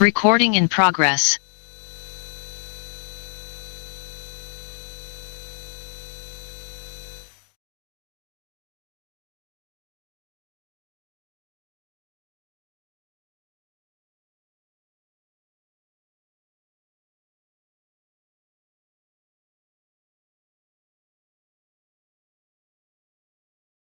Recording in progress.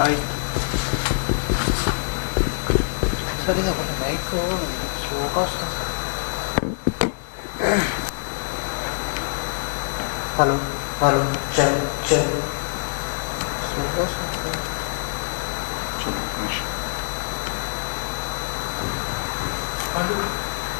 Hi. 소리가 보면 마이크 좋았어. Hello, check.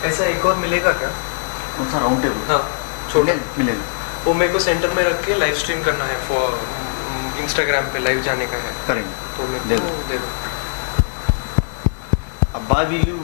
ऐसा एक और मिलेगा क्या? कौन सा राउंड टेबल? हाँ, छोटा मिलेगा। वो मेरे को सेंटर में रख के लाइव स्ट्रीम करना है फॉर इंस्टाग्राम पे लाइव जाने का है। करेंगे। तो मैं दे दे दो। अब बाद will you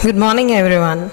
Good morning, everyone.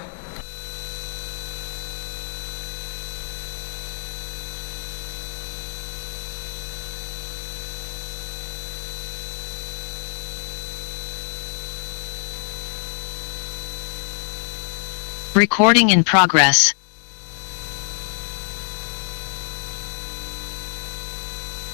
Recording in progress.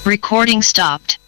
Recording stopped.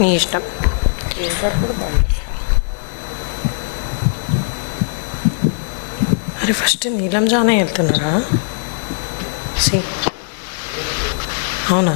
నీ ఇష్టం. అరే ఫస్ట్ నీలం జానే వెళ్తున్నారా? సి అవునా?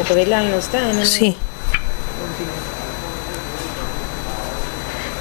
ఒకవేళ ఆయన వస్తే ఆయన సి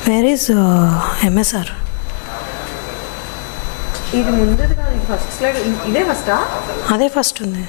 వేర్ ఈజ్ ఎంఎస్ఆర్? ఇది ముందుది కాదు, ఇది ఫస్ట్ స్లైడ్. ఇదే ఫస్టా? అదే ఫస్ట్ ఉంది.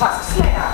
First స్లైడా?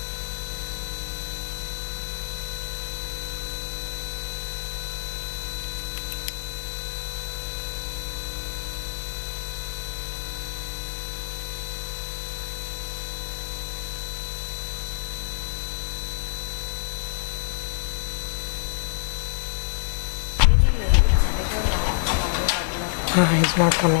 He's not coming.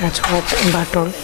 That's what Imba told.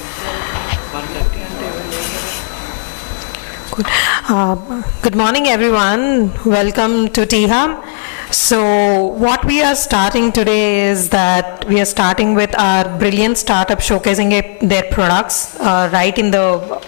Good morning, everyone. Welcome to THUB. So what we are starting today is that we are starting with our brilliant startup showcasing their products right in the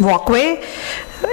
walkway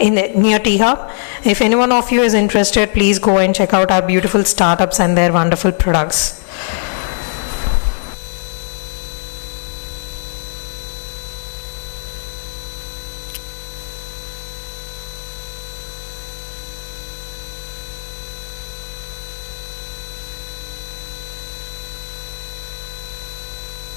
near THUB. If anyone of you is interested, please go and check out our beautiful startups and their wonderful products.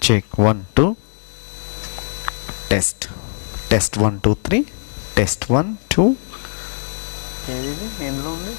Check 1 2 test 1 2 3 test 1 2 ఏది ఎందులో ఉంది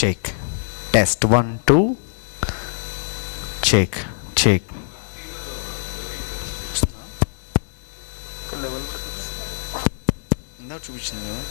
check test 1 2 check ఇందాక చూపించింది కదా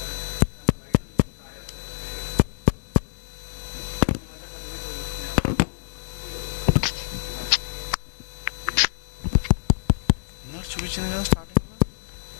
చూపించింది కదా స్టార్టింగ్లో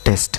test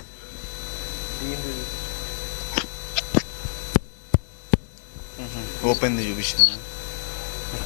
ఓపెన్ది చూపించింది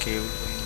కేబుల్ పోయింది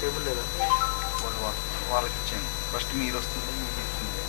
కేబుల్ లేదా వాళ్ళకి ఇచ్చాను ఫస్ట్ మీరు వస్తుంది మీకు ఇస్తుంది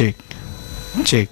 check, check,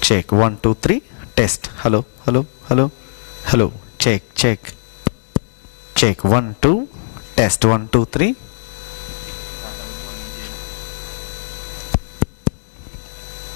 check. 1 2 3 test. Hello, hello, hello, hello. Check, check, check. 1 2 test. 1 2 3.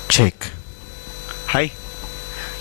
Check. Hi.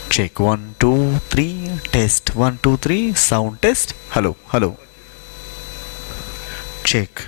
Check. 1 2 3 test. 1 2 3 sound test. Hello, hello. Check,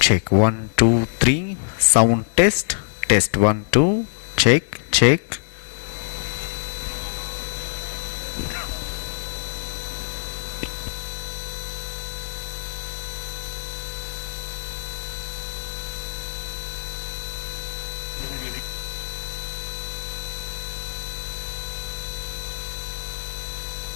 check. 1 2 3 sound test. Test 1 2. Check, check.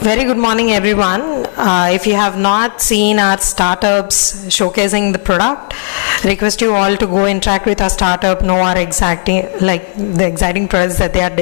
Very good morning, everyone. If you have not seen our startups showcasing the product, request you all to go interact with our startup, know our the exciting products that they are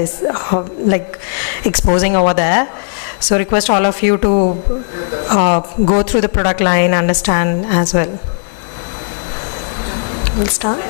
exposing over there. So request all of you to go through the product line, understand as well. We'll start.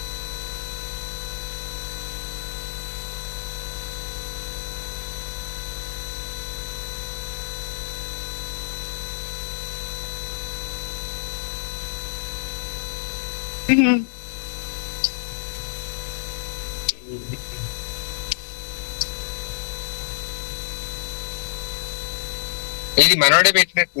ఇది మనోడే పెట్టినట్టు.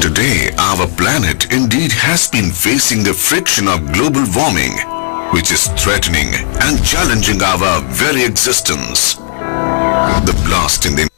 Today, our planet indeed has been facing the friction of global warming, which is threatening and challenging our very existence. The blast in the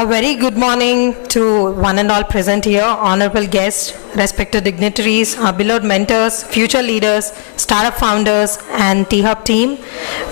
A very good morning to one and all present here, honorable guests, respected dignitaries, our beloved mentors, future leaders, startup founders, and T-Hub team.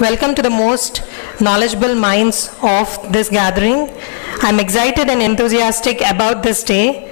Welcome to the most knowledgeable minds of this gathering. I'm excited and enthusiastic about this day.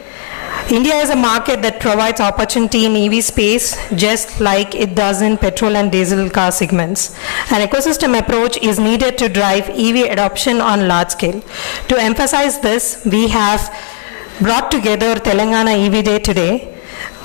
India is a market that provides opportunity in EV space just like it does in petrol and diesel car segments. An ecosystem approach is needed to drive EV adoption on large scale. To emphasize this, we have brought together Telangana EV Day today.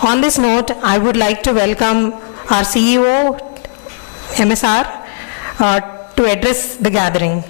On this note, I would like to welcome our CEO, MSR, to address the gathering.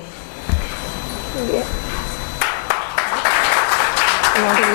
You want to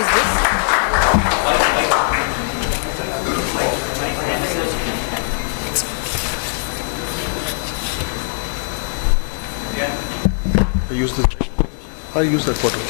use this? I use that bottle.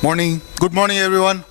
Morning. Good morning, everyone.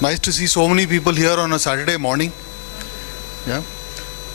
Nice to see so many people here on a Saturday morning. Yeah.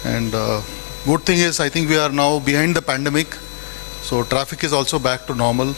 And good thing is, I think we are now behind the pandemic, so traffic is also back to normal.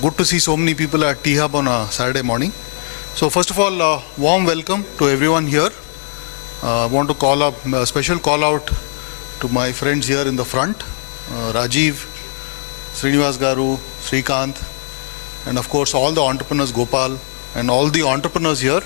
Good to see so many people at T-Hub on a Saturday morning. So first of all, warm welcome to everyone here. I want to call up a special call out to my friends here in the front, Rajiv, Srinivas Garu, Srikanth, and of course all the entrepreneurs, Gopal, and all the entrepreneurs here,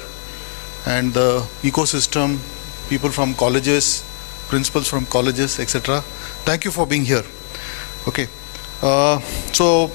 and the ecosystem, people from colleges, principals from colleges, etc. Thank you for being here. Okay, so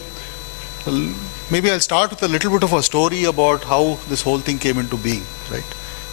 maybe I'll start with a little bit of a story about how this whole thing came into being, right?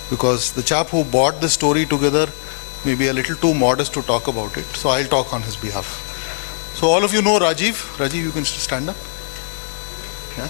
Because the chap who brought this story together may be a little too modest to talk about it, so I'll talk on his behalf. So all of you know Rajiv. Rajiv, you can stand up. Yeah.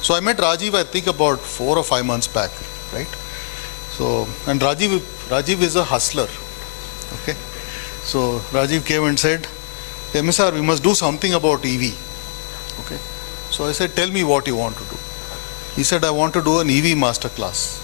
So I met Rajiv, I think about 4 or 5 months back, right? So, and Rajiv is a hustler, okay? So Rajiv came and said, MSR, we must do something about EV, okay? So I said, tell me what you want to do. He said, I want to do an EV master class,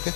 okay?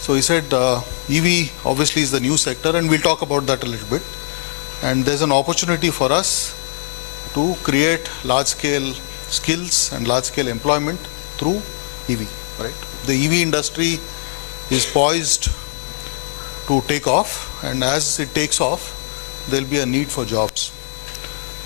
So he said, EV obviously is the new sector, and we'll talk about that a little bit. And there's an opportunity for us to create large-scale skills and large-scale employment through EV, right? The EV industry is poised to take off, and as it takes off, there'll be a need for jobs.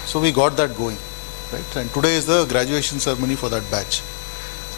So we got that going, right? And today is the graduation ceremony for that batch,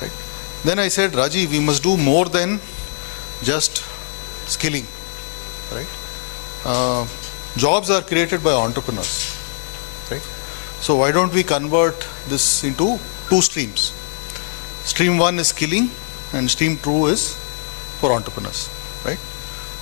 right? Then I said, Rajiv, we must do more than just skilling, right? Jobs are created by entrepreneurs, right? So why don't we convert this into 2 streams? Stream 1 is skilling, and stream 2 is for entrepreneurs, right?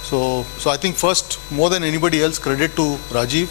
So I think first, more than anybody else, credit to Rajiv,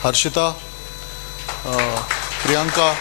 Harshita, Priyanka,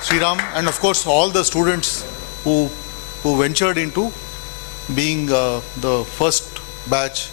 Sriram, and of course all the students who ventured into being the first batch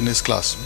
in his class.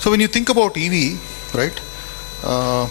So when you think about EV, right, I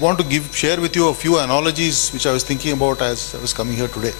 want to share with you a few analogies which I was thinking about as I was coming here today.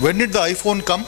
When did the iPhone come?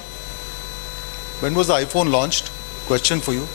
When was the iPhone launched? Question for you.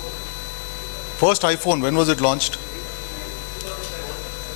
First iPhone, when was it launched?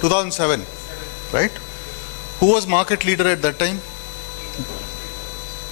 2007, right? Who was market leader at that time?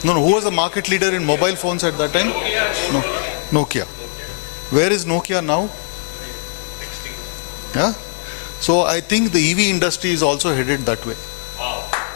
No, who was the market leader in mobile phones at that time? No, Nokia. Where is Nokia now? Yeah? So I think the EV industry is also headed that way.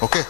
Okay.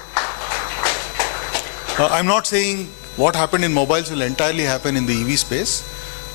I'm not saying what happened in mobiles will entirely happen in the EV space,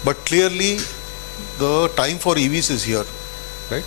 but clearly the time for EVs is here, right?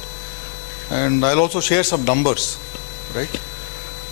And I'll also share some numbers, right?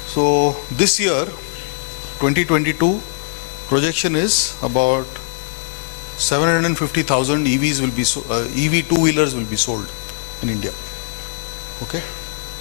So this year, 2022, projection is about 750,000 EVs will be EV two-wheelers will be sold in India. Okay,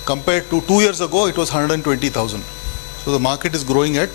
compared to 2 years ago, it was 120,000. So the market is growing at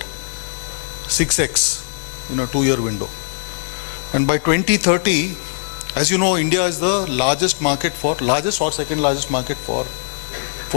6x in a 2-year window. And by 2030, as you know, India is the largest or second largest market for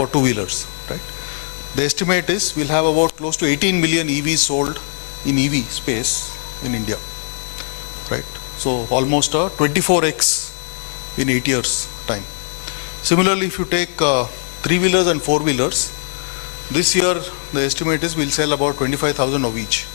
two-wheelers, right? The estimate is we'll have about close to 18 million EVs sold in EV space in India, right? So almost a 24x in 8 years time. Similarly, if you take 3-wheelers and 4-wheelers, this year the estimate is we'll sell about 25,000 of each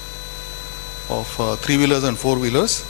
of 3-wheelers and 4-wheelers.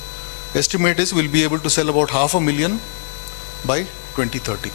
Estimate is we'll be able to sell about 500,000 by 2030,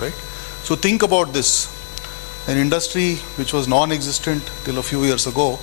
right? So think about this. An industry which was non-existent till a few years ago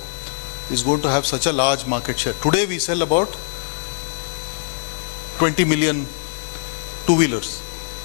is going to have such a large market share. Today we sell about 20 million two-wheelers.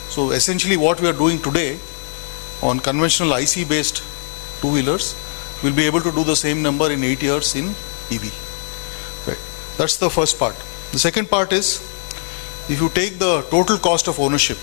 So essentially what we are doing today on conventional IC based two-wheelers, we'll be able to do the same number in 8 years in EV. Right. That's the first part. The second part is, if you take the total cost of ownership,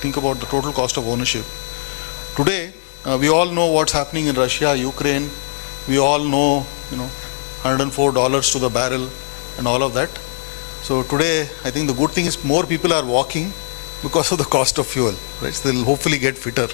think about the total cost of ownership. Today, we all know what's happening in Russia, Ukraine. We all know, $104 to the barrel and all of that. So today, I think the good thing is more people are walking because of the cost of fuel, right? So they'll hopefully get fitter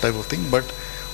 type of thing. But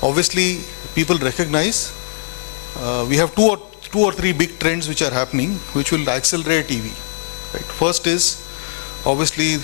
obviously, people recognize we have two or three big trends which are happening, which will accelerate EV. Right? First is, obviously,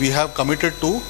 we have committed to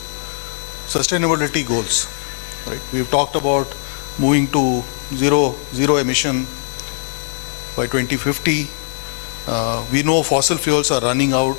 sustainability goals. Right? We've talked about moving to zero emission by 2050. We know fossil fuels are running out.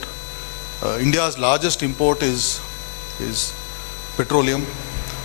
India's largest import is petroleum.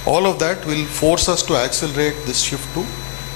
All of that will force us to accelerate this shift to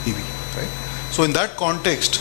EV. Right? So in that context,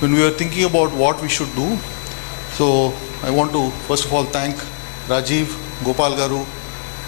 when we are thinking about what we should do, so I want to first of all thank Rajiv, Gopal Garu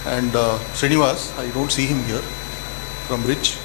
and Srinivas. I don't see him here, from Rich.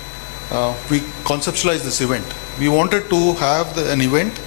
We conceptualized this event. We wanted to have an event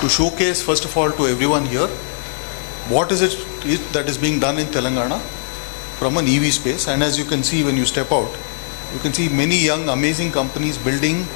to showcase first of all to everyone here what is it that is being done in Telangana from an EV space. And as you can see when you step out, you can see many young amazing companies building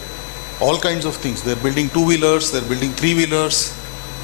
all kinds of things. They're building two-wheelers, they're building three-wheelers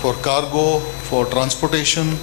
for cargo, for transportation.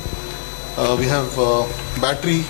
We have battery,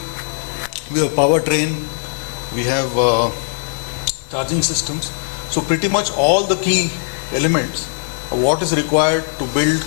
we have powertrain, we have charging systems. So pretty much all the key elements of what is required to build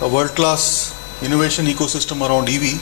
a world-class innovation ecosystem around EV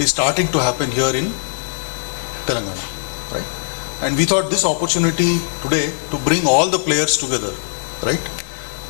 is starting to happen here in Telangana, right? And we thought this opportunity today to bring all the players together, right?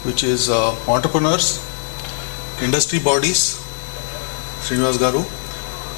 Which is entrepreneurs, industry bodies, Srinivas Garu,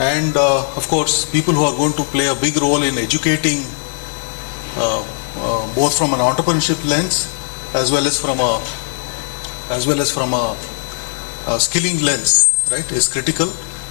and of course people who are going to play a big role in educating both from an entrepreneurship lens as well as from a skilling lens, right, is critical.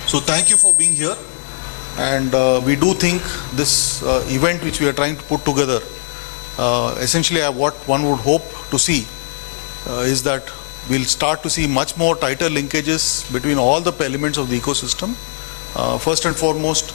So thank you for being here, and we do think this event which we are trying to put together, essentially what one would hope to see is that we'll start to see much more tighter linkages between all the elements of the ecosystem. First and foremost,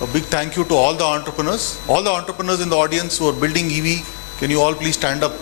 a big thank you to all the entrepreneurs in the audience who are building EV. Can you all please stand up?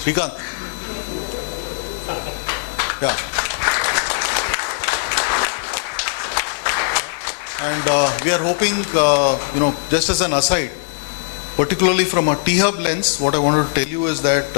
Srikanth. Yeah. And we are hoping, just as an aside, particularly from a T-Hub lens, what I wanted to tell you is that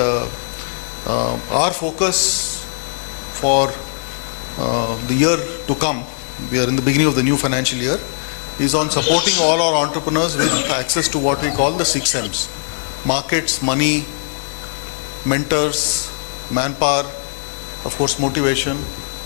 our focus for the year to come, we are in the beginning of the new financial year, is on supporting all our entrepreneurs with access to what we call the 6 M's. Markets, money, mentors, manpower, of course motivation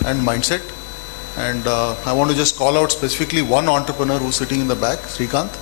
and mindset. And I want to just call out specifically one entrepreneur who's sitting in the back, Srikanth.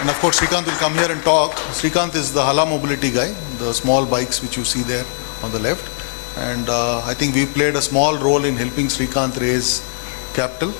And of course Srikanth will come here and talk. Srikanth is the Hala Mobility guy, the small bikes which you see there on the left. And I think we played a small role in helping Srikanth raise capital.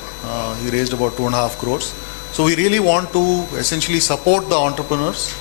He raised about 2.5 crores. So we really want to essentially support the entrepreneurs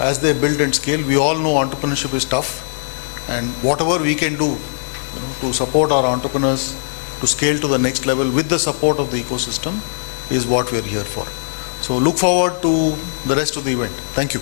as they build and scale. We all know entrepreneurship is tough, and whatever we can do to support our entrepreneurs to scale to the next level with the support of the ecosystem is what we are here for. So look forward to the rest of the event. Thank you.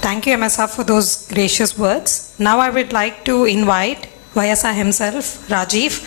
Thank you, MSR, for those gracious words. Now I would like to invite YSR himself, Rajiv.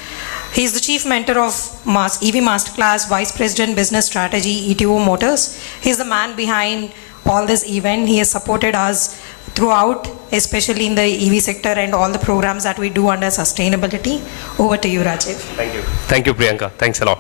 He is the Chief Mentor of EV Masterclass, Vice President Business Strategy, ETO Motors. He is the man behind all this event. He has supported us throughout, especially in the EV sector and all the programs that we do under sustainability. Over to you, Rajiv. Thank you. Thank you, Priyanka. Thanks a lot.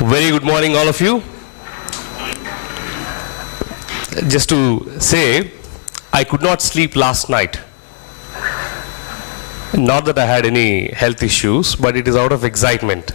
Very good morning, all of you. Just to say, I could not sleep last night. Not that I had any health issues, but it is out of excitement.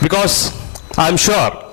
Because I'm sure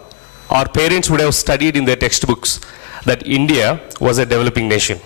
our parents would have studied in their textbooks that India was a developing nation.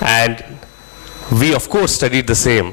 And we, of course, studied the same.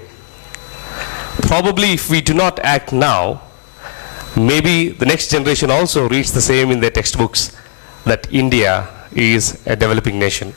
Probably if we do not act now, maybe the next generation also reads the same in their textbooks that India is a developing nation.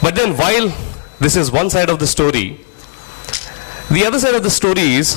But then while this is one side of the story, the other side of the story is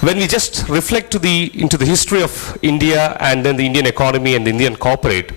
when we just reflect into the history of India and then the Indian economy and the Indian corporate,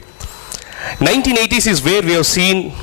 1980s is where we have seen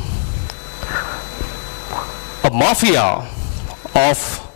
a mafia of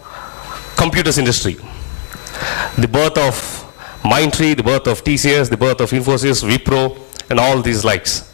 computers industry. The birth of Mindtree, the birth of TCS, the birth of Infosys, Wipro, and all these likes.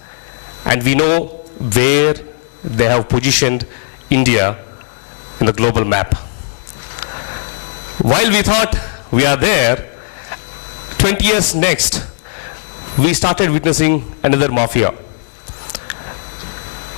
And we know where they have positioned India in the global map. While we thought we are there, 20 years next, we started witnessing another mafia,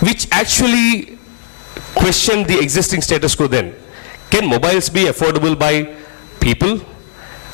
which actually questioned the existing status quo then. Can mobiles be affordable by people?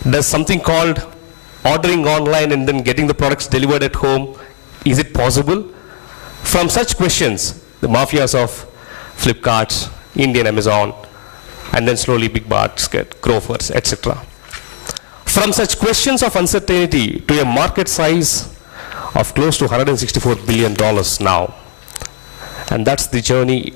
Does something called ordering online and then getting the products delivered at home, is it possible? From such questions, the mafias of Flipkart, Indian Amazon, and then slowly Big Basket, Grofers, etc. From such questions of uncertainty to a market size of close to $164 billion now. And that's the journey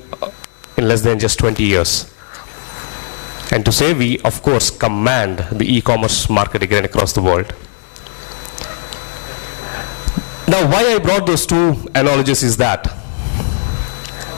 in less than just 20 years. And to say we, of course, command the e-commerce market again across the world. Now, why I brought those two analogies is that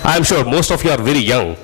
I'm sure most of you are very young.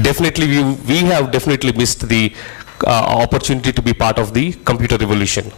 Definitely, we have definitely missed the opportunity to be part of the computer revolution.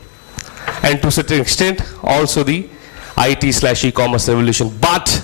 And to a certain extent, also the IT/e-commerce revolution. But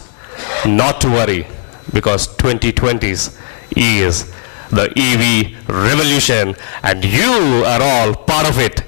not to worry, because 2020s is the EV revolution, and you are all part of it.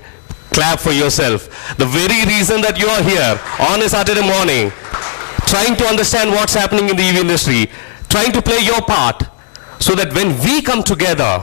Clap for yourself. The very reason that you are here on a Saturday morning, trying to understand what's happening in the EV industry, trying to play your part, so that when we come together,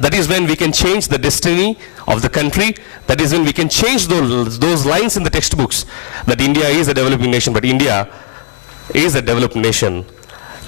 that is when we can change the destiny of the country. That is when we can change those lines in the textbooks that India is a developing nation, but India is a developed nation,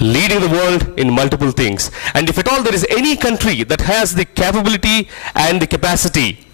leading the world in multiple things. And if at all there is any country that has the capability and the capacity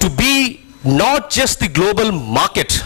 to be not just the global market,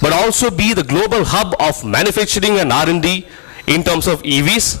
but also be the global hub of manufacturing and R&D in terms of EVs,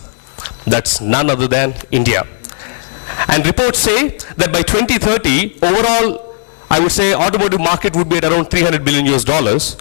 that's none other than India. And reports say that by 2030, overall, I would say automotive market would be at around $300 billion US,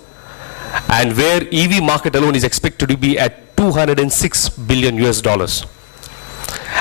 and where EV market alone is expected to be at $206 billion US.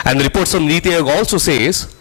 And the reports from Niti Aayog also says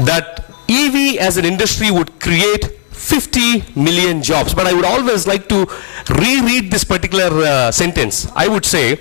that EV as an industry would create 50 million jobs. But I would always like to reread this particular sentence. I would say,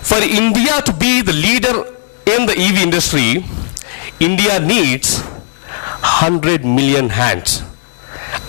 for India to be the leader in the EV industry, India needs 100 million hands.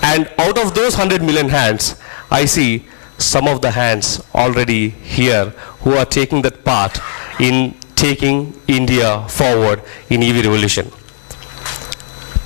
And out of those 100 million hands, I see some of the hands already here who are taking that part in taking India forward in EV revolution.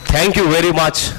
Thank you very much.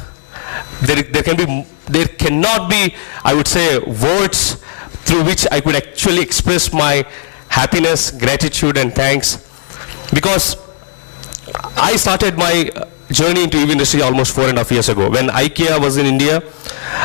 There cannot be, I would say, words through which I could actually express my happiness, gratitude, and thanks, because I started my journey into EV industry almost 4.5 years ago when IKEA was in India,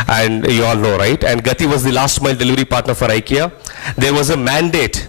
and you all know, right? And Gati was the last mile delivery partner for IKEA. There was a mandate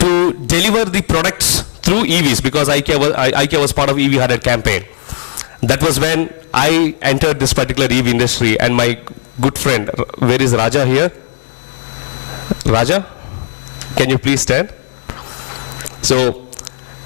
to deliver the products through EVs because IKEA was part of hubHyd campaign. That was when I entered this particular EV industry, and my good friend, where is Raja here? Raja, can you please stand? So,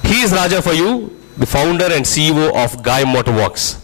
he is Raja for you, the founder and CEO of Guy Motor Works.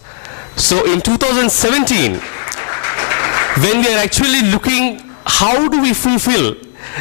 So in 2017, when we are actually looking how do we fulfill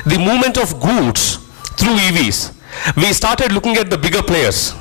the movement of goods through EVs, we started looking at the bigger players.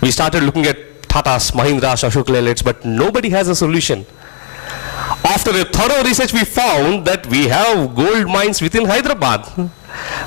We started looking at Tatas, Mahindras, Ashok Leyland's, but nobody has a solution. After a thorough research, we found that we have gold mines within Hyderabad.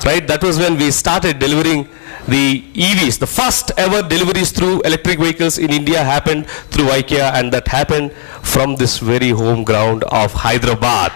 Right? That was when we started delivering the EVs, the first ever deliveries through electric vehicles in India happened through IKEA, and that happened from this very home ground of Hyderabad.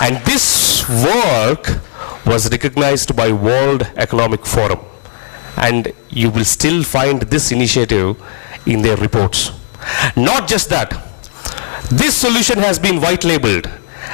And this work was recognized by World Economic Forum. And you will still find this initiative in their reports. Not just that, this solution has been white labeled,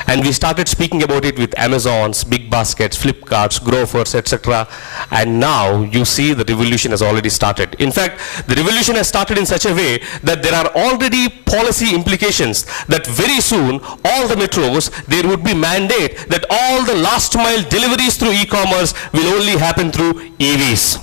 and we started speaking about it with Amazons, Big Baskets, Flipkarts, Grofers, etc. And now you see the revolution has already started. In fact, the revolution has started in such a way that there are already policy implications that very soon all the metros, there would be mandate that all the last mile deliveries through e-commerce will only happen through EVs.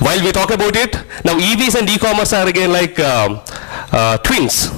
While we talk about it, now EVs and e-commerce are again like twins.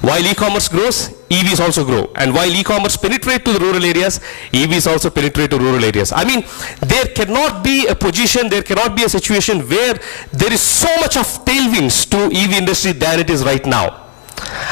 While e-commerce grows, EVs also grow. And while e-commerce penetrate to the rural areas, EVs also penetrate to rural areas. I mean, there cannot be a position, there cannot be a situation where there is so much of tailwinds to EV industry than it is right now.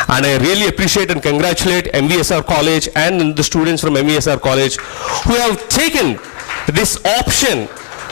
And I really appreciate and congratulate MVSR College and the students from MVSR College who have taken this option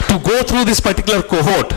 to go through this particular cohort,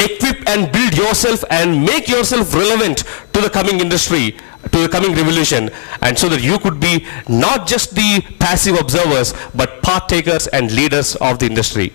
equip and build yourself and make yourself relevant to the coming industry, to the coming revolution, and so that you could be not just the passive observers, but partakers and leaders of the industry.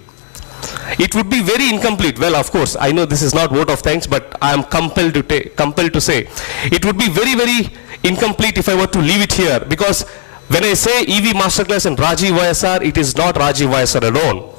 It would be very incomplete. Well, of course, I know this is not vote of thanks, but I am compelled to say, it would be very, very incomplete if I were to leave it here, because when I say EV Masterclass and Rajiv YSR, it is not Rajiv YSR alone.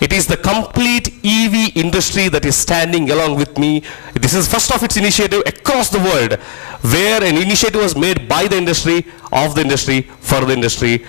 It is the complete EV industry that is standing along with me. This is first of its initiative across the world, where an initiative was made by the industry, of the industry, for the industry.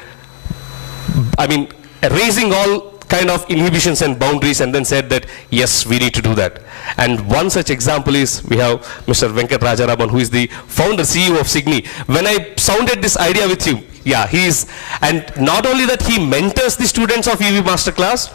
I mean, raising all kind of inhibitions and boundaries, and then said that, yes, we need to do that. And one such example is, we have Mr. Venkat Rajaraman, who is the founder, CEO of Signi. When I sounded this idea with you, yeah, he is, and not only that, he mentors the students of EV Masterclass,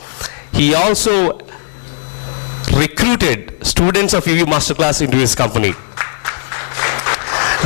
he also recruited students of EV Masterclass into his company.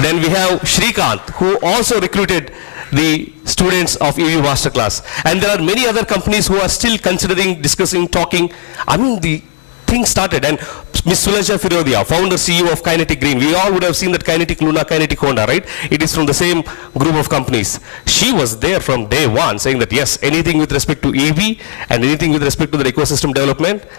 Then we have Shrikant, who also recruited the students of EV Masterclass. And there are many other companies who are still considering, discussing, talking. I mean, the thing started. And Ms. Sulaja Firodia, founder, CEO of Kinetic Green. We all would have seen that Kinetic Luna, Kinetic Honda, right? It is from the same group of companies. She was there from day one, saying that, yes, anything with respect to EV and anything with respect to the ecosystem development,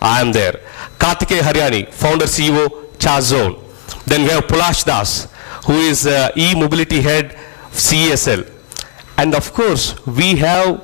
I am there. Kartikeya Haryani, founder, CEO, Charge Zone. Then we have Pulash Das, who is e-mobility head, CESL. And of course, we have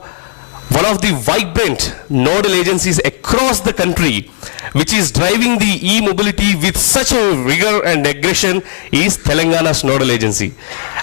one of the vibrant nodal agencies across the country, which is driving the e-mobility with such a rigor and aggression, is Telangana's nodal agency.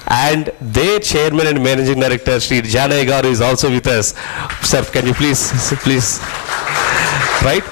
And their chairman and managing director, Sri Janay Garu, is also with us. Sir, can you please, right?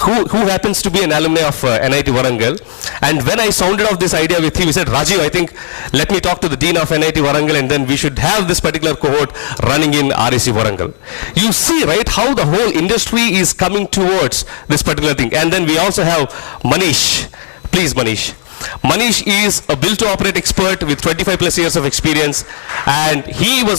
Who happens to be an alumni of NIT Warangal. And when I sounded off this idea with him, he said, Rajiv, I think, let me talk to the dean of NIT Warangal, and then we should have this particular cohort running in RAC Warangal. You see, right, how the whole industry is coming towards this particular thing. And then we also have Manish. Please, Manish. Manish is a build-to-operate expert with 25 plus years of experience, and he was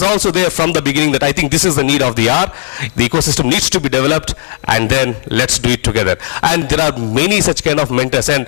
also there from the beginning that I think this is the need of the hour. The ecosystem needs to be developed, and then let's do it together. And there are many such kind of mentors. And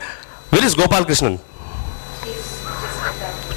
where is Gopal Krishnan?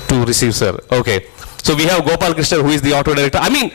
To receive, sir. Okay. So we have Gopal Krishnan, who is the auto director. I mean,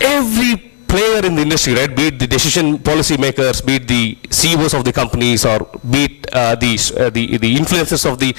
every player in the industry, right, be it the decision policy makers, be it the CEOs of the companies, or be it the influencers of the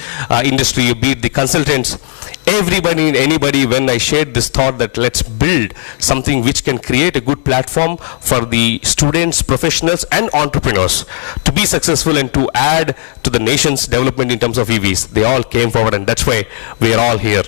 industry, be it the consultants, everybody and anybody, when I shared this thought that let's build something which can create a good platform for the students, professionals and entrepreneurs to be successful and to add to the nation's development in terms of EVs, they all came forward, and that's why we are all here.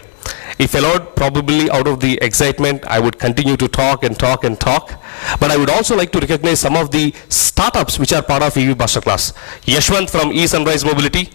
If allowed, probably out of the excitement, I would continue to talk and talk and talk. But I would also like to recognize some of the startups which are part of EV Masterclass. Yashwant from eSunrise Mobility,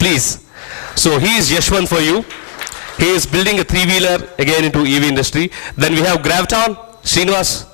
please. So he is Yashwant for you. He is building a three-wheeler again into EV industry. Then we have Graviton, Srinivas.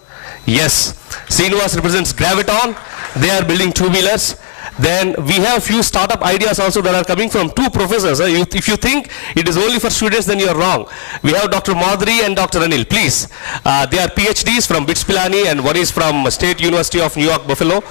Yes, Srinivas represents Graviton. They are building two-wheelers. Then we have few startup ideas also that are coming from two professors. If you think it is only for students, then you are wrong. We have Dr. Madhuri and Dr. Anil, please. They are PhDs from BITS Pilani and one is from State University of New York, Buffalo.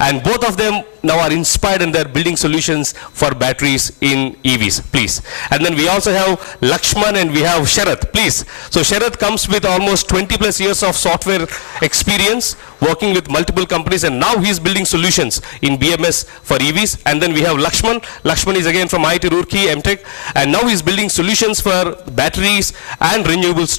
And both of them now are inspired and they're building solutions for batteries in EVs, please. And then we also have Lakshman and we have Sharath, please. So Sharath comes with almost 20 plus years of software experience working with multiple companies, and now he's building solutions in BMS for EVs. And then we have Lakshman. Lakshman is again from IIT Roorkee, MTech, and now he's building solutions for batteries and renewables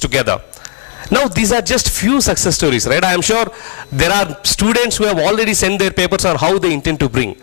together. Now, these are just few success stories, right? I am sure there are students who have already sent their papers on how they intend to bring.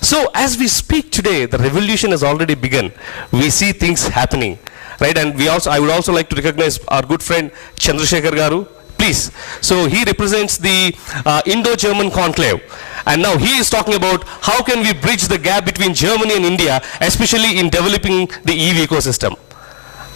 So, as we speak today, the revolution has already begun. We see things happening, right? And I would also like to recognize our good friend Chandrasekhar Garu, please. So, he represents the Indo-German conclave. And now he is talking about how can we bridge the gap between Germany and India, especially in developing the EV ecosystem.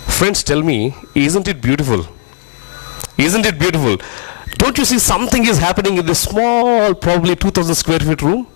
Friends, tell me, isn't it beautiful? Isn't it beautiful? Don't you see something is happening in this small, probably 2,000 square feet room?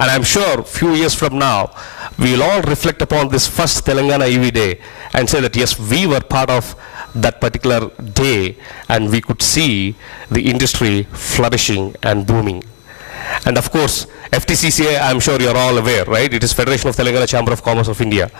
And I'm sure a few years from now, we'll all reflect upon this first Telangana EV day and say that yes, we were part of that particular day and we could see the industry flourishing and booming. And of course, FTCCA, I'm sure you're all aware, right? It is Federation of Telangana Chamber of Commerce of India.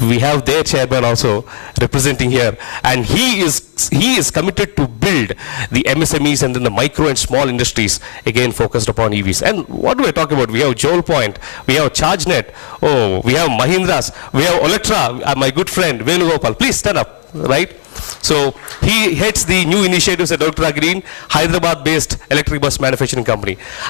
We have their chairman also representing here, and he is committed to build the MSMEs and then the micro and small industries, again focused upon EVs. And what do I talk about? We have Joel Point, we have ChargeNet, oh, we have Mahindras, we have Olectra, my good friend Venugopal. Please stand up, right? So he heads the new initiatives at Ultra Green, Hyderabad-based electric bus manufacturing company.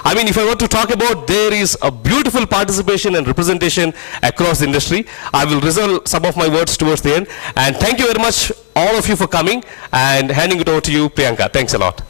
I mean, if I were to talk about, there is a beautiful participation and representation across the industry. I will reserve some of my words towards the end. And thank you very much, all of you, for coming, and handing it over to you, Priyanka. Thanks a lot.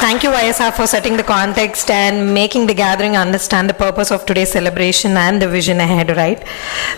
Thank you, YSR, for setting the context and making the gathering understand the purpose of today's celebration and the vision ahead, right?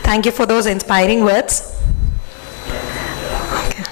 Thank you for those inspiring words. Okay.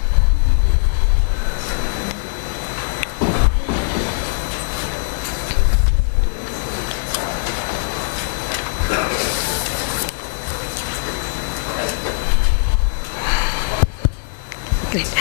Great.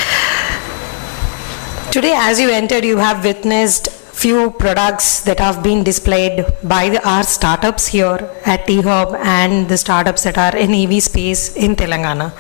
Today, as you entered, you have witnessed few products that have been displayed by our startups here at T-Hub and the startups that are in EV space in Telangana.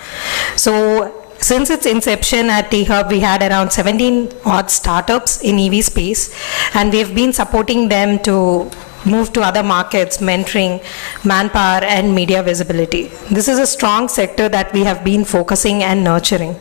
So, since its inception at T-Hub, we had around 17 odd startups in EV space, and we've been supporting them to move to other markets, mentoring, manpower, and media visibility. This is a strong sector that we have been focusing and nurturing.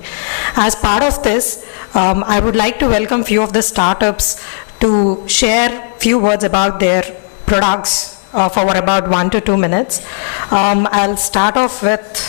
As part of this, I would like to welcome few of the startups to share few words about their products for about 1 to 2 minutes. I'll start off with,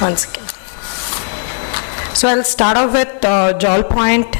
one second. So I'll start off with Joel Point.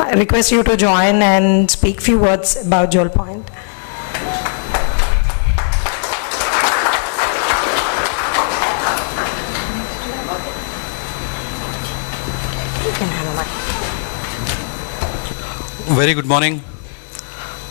I request you to join and speak few words about Joel Point. Very good morning,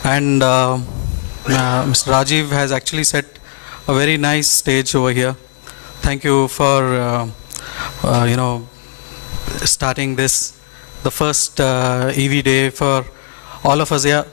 and Mr. Rajiv has actually set a very nice stage over here. Thank you for starting this, the first EV day for all of us here.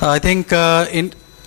I think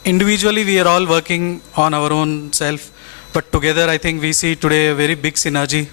individually we are all working on our own self, but together I think we see today a very big synergy.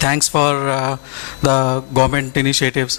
Thanks for the government initiatives.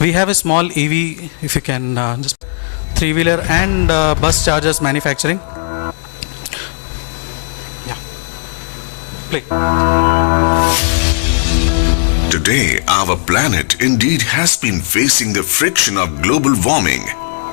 We have a small EV, if you can just three-wheeler and bus chargers manufacturing. Yeah. Play. Today, our planet indeed has been facing the friction of global warming,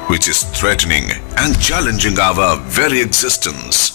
which is threatening and challenging our very existence.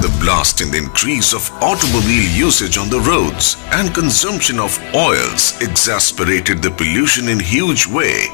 The blast in the increase of automobile usage on the roads and consumption of oils exacerbated the pollution in huge way.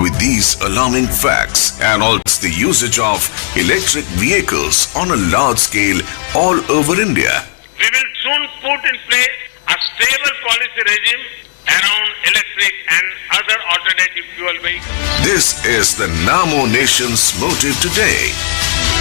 With these alarming facts and also the usage of electric vehicles on a large scale all over India, we will soon put in place a stable policy regime around electric and other alternative fuel vehicles. This is the Namo Nation's motive today.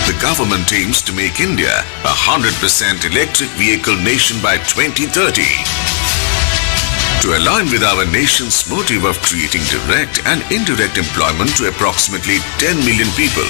The government aims to make India a 100% electric vehicle nation by 2030. To align with our nation's motive of creating direct and indirect employment to approximately 10 million people,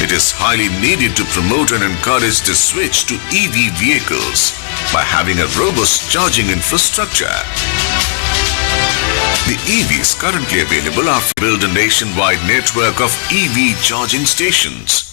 it is highly needed to promote and encourage the switch to EV vehicles by having a robust charging infrastructure. The EVs currently available are to build a nationwide network of EV charging stations.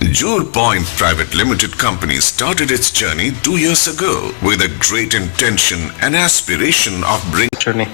Joule Point Private Limited Company started its journey 2 years ago with a great intention and aspiration of bringing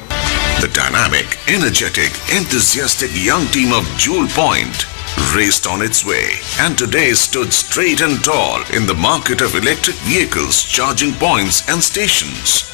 the dynamic, energetic, enthusiastic young team of Joule Point raced on its way and today stood straight and tall in the market of electric vehicles, charging points and stations.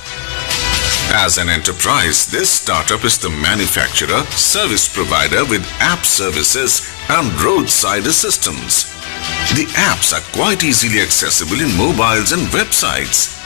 As an enterprise, this startup is the manufacturer, service provider with app services and roadside assistance. The apps are quite easily accessible in mobiles and websites.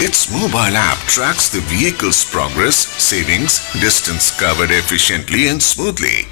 Its mobile app tracks the vehicle's progress, savings, distance covered efficiently and smoothly.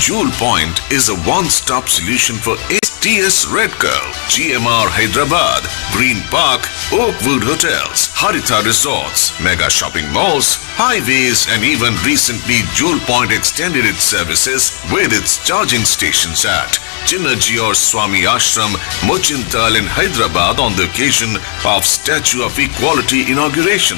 Joule Point is a one-stop solution for TS Red Curl, GMR Hyderabad, Green Park, Oakwood Hotels, Haritha Resorts, mega shopping malls, highways, and even recently Joule Point extended its services with its charging stations at Chinnaji or Swami Ashram, Mochintal in Hyderabad on the occasion of Statue of Equality inauguration,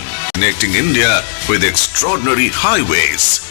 connecting India with extraordinary highways.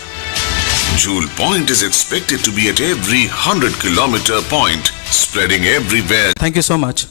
Joule Point is expected to be at every 100-kilometer point, spreading everywhere. Thank you so much.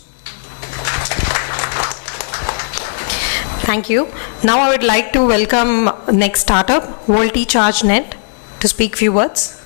Thank you. Now I would like to welcome next startup, VoltiCharge.net, to speak few words.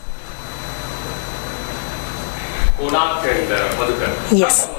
Konak and Madhukar. Yes.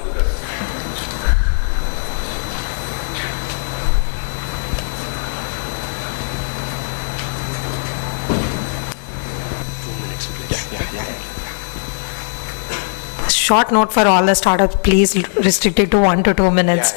Short note for all the startups, please restrict it to 1 to 2 minutes.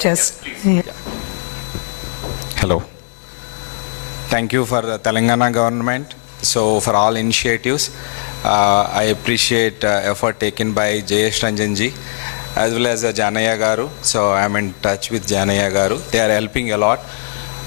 Hello. Thank you for the Telangana government. So for all initiatives, I appreciate effort taken by Jayesh Ranjanji as well as Janaya Garu. So I am in touch with Janaya Garu. They are helping a lot.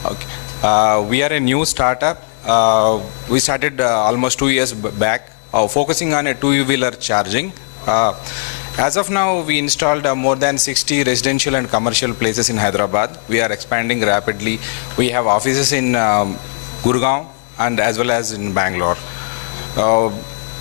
Okay. We are a new startup. We started almost 2 years back, focusing on a two-wheeler charging. As of now, we installed more than 60 residential and commercial places in Hyderabad. We are expanding rapidly. We have offices in Gurgaon and as well as in Bangalore.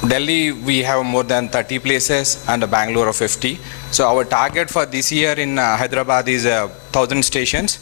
Delhi, we have more than 30 places and Bangalore of 50. So our target for this year in Hyderabad is 1,000 stations.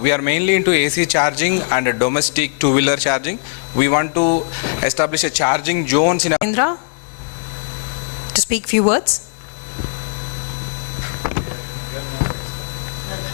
We are mainly into AC charging and domestic two-wheeler charging. We want to establish a charging zones in Indra, to speak few words.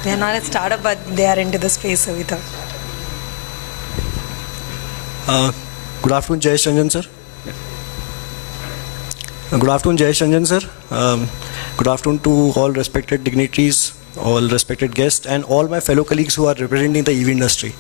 They are not a startup, but they are into the space, Savita. Good afternoon, Jayesh Ranjan sir. Good afternoon, Jayesh Ranjan sir. Good afternoon to all respected dignitaries, all respected guests, and all my fellow colleagues who are representing the EV industry.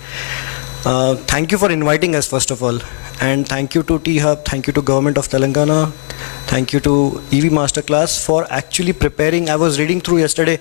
Thank you for inviting us, first of all, and thank you to T-Hub, thank you to Government of Telangana, thank you to EV Masterclass for actually preparing. I was reading through yesterday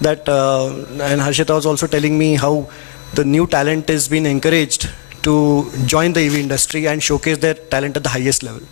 that, and Harshita was also telling me how the new talent is being encouraged to join the EV industry and showcase their talent at the highest level.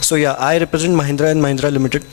So yeah, I represent Mahindra and Mahindra Limited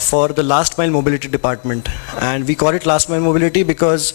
for the last mile mobility department, and we call it last mile mobility because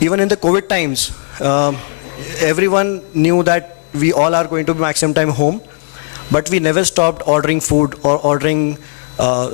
even in the COVID times, everyone knew that we all are going to be maximum time home, but we never stopped ordering food or ordering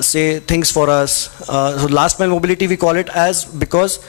say things for us. So last mile mobility we call it as because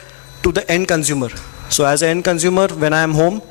to the end consumer. So as an end consumer, when I am home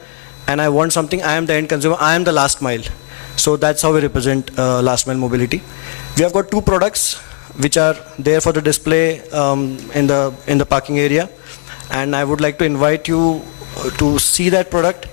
and I want something, I am the end consumer, I am the last mile. So that's how we represent last mile mobility. We have got two products which are there for the display in the parking area, and I would like to invite you to see that product.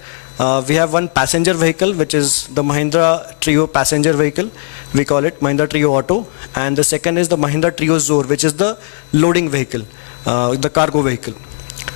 We have one passenger vehicle, which is the Mahindra Trio passenger vehicle. We call it Mahindra Trio Auto, and the second is the Mahindra Trio Zor, which is the loading vehicle, the cargo vehicle.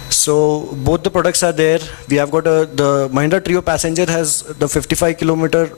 So both the products are there. We have got the Mahindra Trio passenger has the 55 kilometer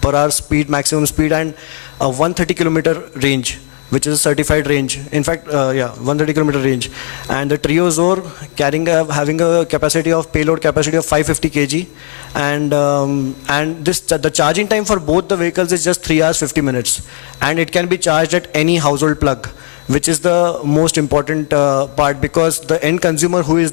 per hour speed, maximum speed, and a 130 kilometer range, which is a certified range. In fact, 130 kilometer range. And the Trio Zor having a capacity of payload capacity of 550 kg, and the charging time for both the vehicles is just 3 hours 50 minutes, and it can be charged at any household plug, which is the most important part, because the end consumer who is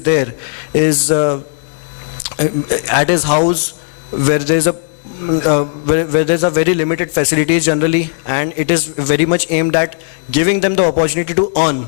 there is at his house where there's a where there's a very limited facilities generally, and it is very much aimed at giving them the opportunity to earn,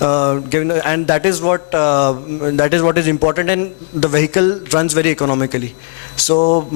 and that is what is important, and the vehicle runs very economically. So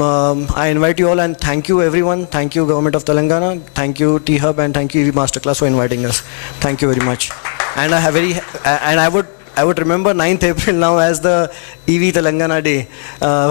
I invite you all, and thank you everyone. Thank you Government of Telangana, thank you T-Hub, and thank you EV Masterclass for inviting us. Thank you very much. And I would remember 9th April now as the EV Telangana Day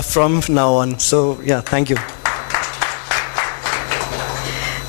from now on. So yeah, thank you.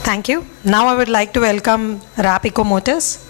Thank you. Now I would like to welcome Rapico Motors.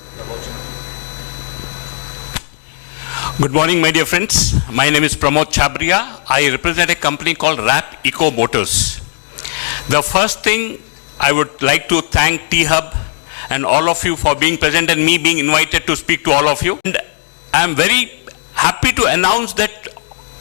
Good morning, my dear friends. My name is Pramod Chabria. I represent a company called Rap Eco Motors. The first thing, I would like to thank T-Hub and all of you for being present and me being invited to speak to all of you. And I am very happy to announce that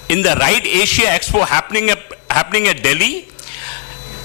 in the Ride Asia Expo happening at Delhi,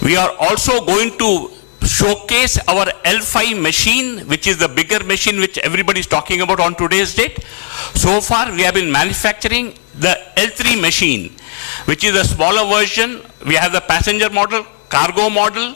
we are also going to showcase our L5 machine, which is the bigger machine which everybody is talking about on today's date. So far, we have been manufacturing the L3 machine, which is a smaller version. We have the passenger model, cargo model,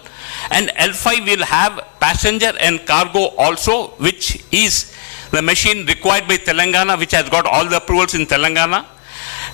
and L5 will have passenger and cargo also, which is the machine required by Telangana, which has got all the approvals in Telangana.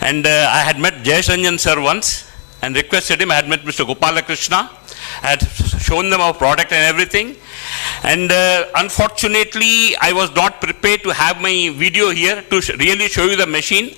And I had met Jayesh Ranjan sir once and requested him. I had met Mr. Gopalakrishna. I had shown them our product and everything. And unfortunately, I was not prepared to have my video here to really show you the machine.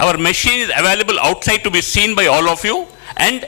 Our machine is available outside to be seen by all of you, and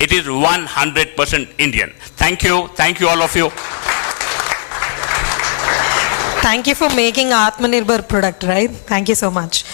it is 100% Indian. Thank you. Thank you, all of you. Thank you for making Atmanirbhar product, right? Thank you so much.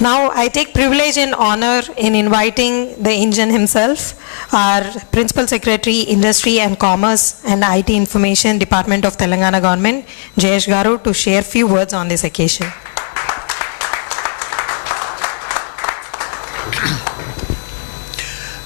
Now, I take privilege and honor in inviting the engine himself, our Principal Secretary, Industry and Commerce and IT Information Department of Telangana Government, Jayesh Garu, to share few words on this occasion.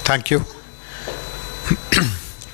Thank you.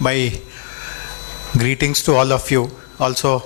My greetings to all of you. Also,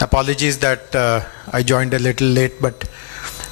apologies that I joined a little late, but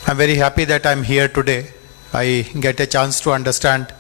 I'm very happy that I'm here today. I get a chance to understand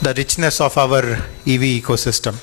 the richness of our EV ecosystem.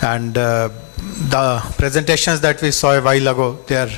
And the presentations that we saw a while ago, they are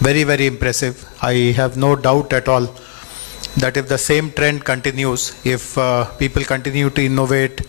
very, very impressive. I have no doubt at all that if the same trend continues, if people continue to innovate,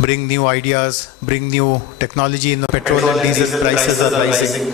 bring new ideas, bring new technology in the petrol and diesel prices are rising,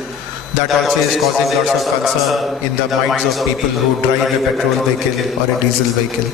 that also is causing lots of concern in the minds of people who drive a petrol vehicle or a diesel vehicle.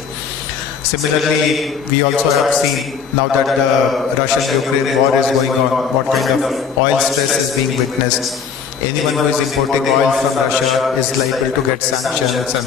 Similarly, we also have seen now that the Russian-Ukraine war is going on, what kind of oil stress is being witnessed. Anyone who is importing oil from Russia is liable to get sanctions, and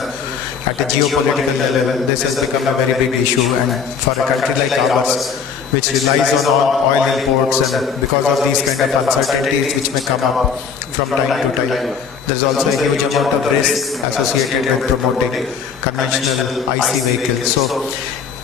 at a geopolitical level, this has become a very big issue. And for a country like ours, which relies on oil imports, and because of these kind of uncertainties which may come up from time to time, there is also a huge amount of risk associated with promoting conventional IC vehicles. So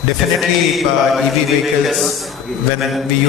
definitely EV vehicles, when we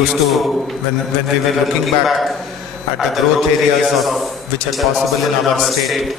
were looking back at the growth areas which are possible in our state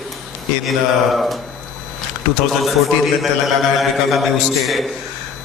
in 2014 when Telangana had become a new state,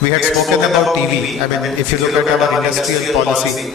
we had spoken about EV. I mean, if you look at our industrial policy,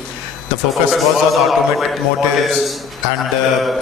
the focus was on automotives and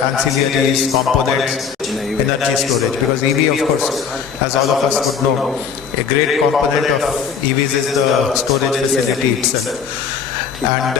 ancillaries, components, energy storage. Because EV, of course, as all of us would know, a great component of EVs is the storage facility itself. And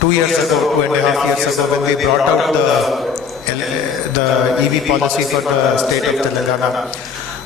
2 years ago, 2.5 years ago, when we brought out the EV policy for the state of Telangana,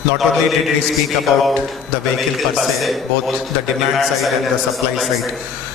not only did we speak about the vehicle per se, both the demand side and the supply side.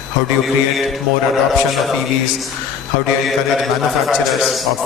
How do you create more adoption of EVs? How do you encourage manufacturers of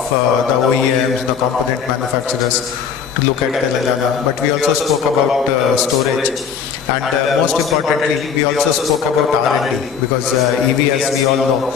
the OEMs, the component manufacturers to look at Telangana? But we also spoke about storage And most importantly, we also spoke about R&D, because EV, as we all know,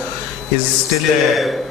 is still a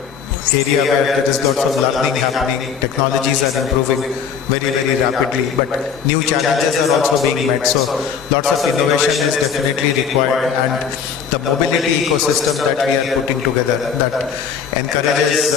area where there is lots of learning happening. Technologies are improving very, very rapidly, but new challenges are also being met. So lots of innovation is definitely required, and the mobility ecosystem that we are putting together, that encourages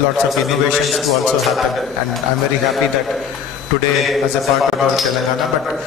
lots of innovations to also happen. And I'm very happy that today, as a part of our Telangana, but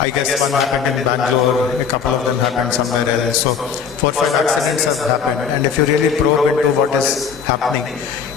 I guess one happened in Bangalore, a couple of them happened somewhere else. So 4 or 5 accidents have happened. And if you really probe into what is happening,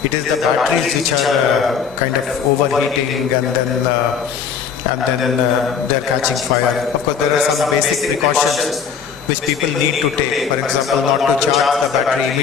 it is the batteries which are kind of overheating, and then they're catching fire. Of course, there are some basic precautions which people need to take. For example, not to charge the battery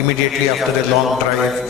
immediately after a long drive,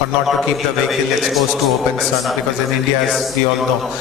or not to keep the vehicle exposed to open sun, because in India, as we all know,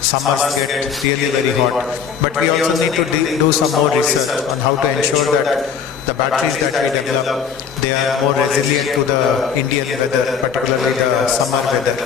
summers get really very hot. But we also need to do some more research on how to ensure that the batteries that we develop, they are more resilient to the Indian weather, particularly the summer weather.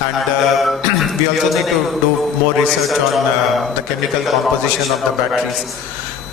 And we also need to do more research on the chemical composition of the batteries.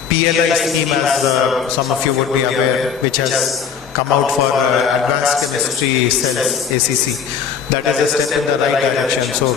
PLI scheme, as some of you would be aware, which has come out for advanced chemistry cells, ACC. That is a step in the right direction. So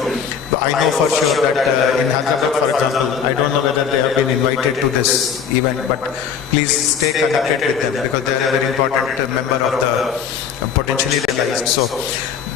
I know for sure that in Hyderabad, for example, I don't know whether they have been invited to this event, but please stay connected with them, because they are a very important member of the potentially realized. So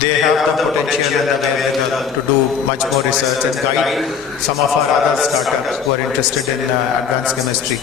they have the potential and the wherewithal to do much more research and guide some of our other startups who are interested in advanced chemistry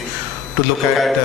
to look at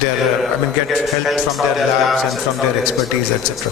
get help from their labs and from their expertise, etc.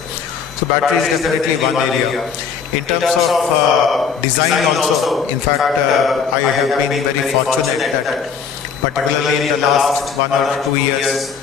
So battery is definitely one area. In terms of design also, in fact, I have been very fortunate that particularly in the last 1 or 2 years,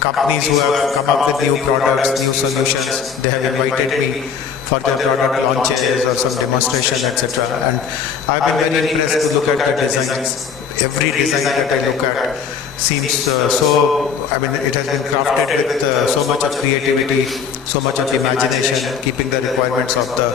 companies who have come up with new products, new solutions, they have invited me for their product launches or some demonstration, etc. And I've been very impressed to look at the designs. Every design that I look at seems it has been crafted with so much of creativity, so much of imagination, keeping the requirements of the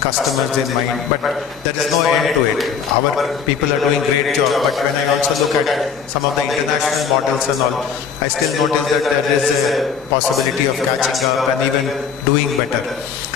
customers in mind. But there is no end to it. Our people are doing great job, but when I also look at some of the international models and all, I still notice that there is a possibility of catching up and even doing better.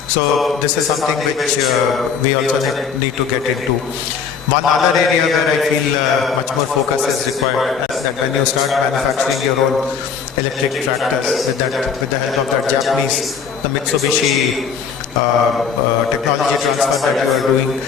So this is something which we also need to get into. One other area where I feel much more focus is required, that when you start manufacturing your own electric tractors with the help of that Japanese, the Mitsubishi technology transfer that you are doing,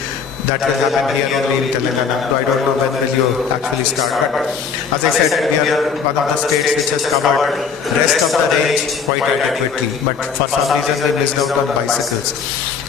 that will happen here only in Telangana. So I don't know when will you actually start. But as I said, we are one of the states which has covered rest of the range quite adequately. But for some reason we missed out on bicycles.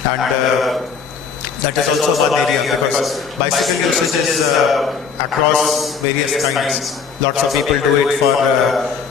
And that is also one area, because bicycle usage is across various kinds. Lots of people do it for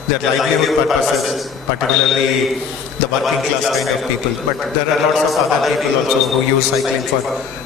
their livelihood purposes, particularly the working class kind of people. But there are lots of other people also who use cycling for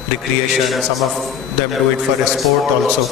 recreation. Some of them do it for a sport also.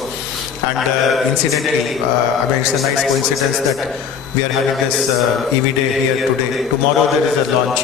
And incidentally, it's a nice coincidence that we are having this EV day here today. Tomorrow there is a launch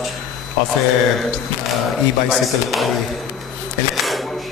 of a e-bicycle.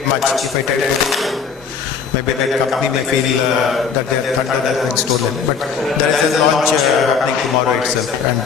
Much, if I tell you, maybe that company may feel that their thunder has been stolen. But there is a launch happening tomorrow itself, and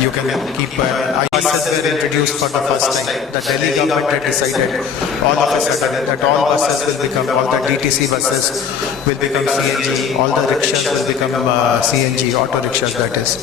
you can keep. Buses were introduced for the first time. The Delhi government had decided all of a sudden that all buses will become, all the DTC buses will become CNG, all the rickshaws will become CNG, auto rickshaws that is.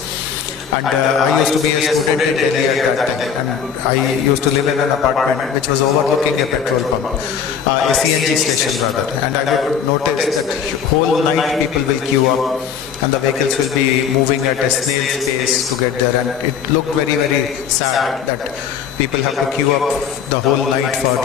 And I used to be a student in Delhi at that time, and I used to live in an apartment which was overlooking a petrol pump, a CNG station rather. And I would notice that whole night people will queue up, and the vehicles will be moving at a snail's pace to get there. And it looked very, very sad that people have to queue up the whole night for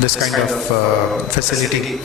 this kind of facility.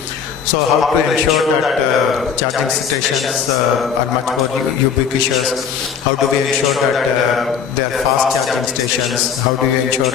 So how to ensure that charging stations are much more ubiquitous? How do we ensure that they are fast charging stations? How do you ensure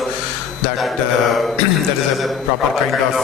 that there is a proper kind of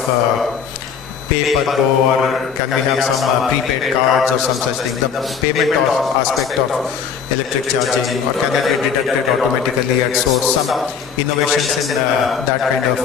pay per go, or can we have some prepaid cards or some such thing? The payment aspect of electric charging, or can it be deducted automatically at source? Some innovations in that kind of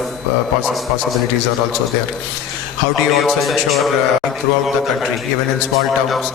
possibilities are also there. How do you also ensure throughout the country, even in small towns,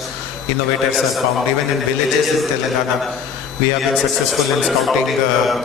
innovators are found, even in villages in Telangana, we have been successful in scouting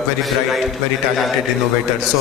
very bright, very talented innovators. So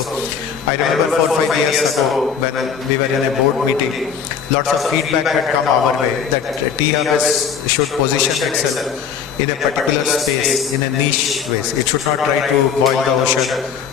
I remember 4 or 5 years ago when we were in a board meeting, lots of feedback had come our way that T-Hub should position itself in a particular space, in a niche way. It should not try to boil the ocean,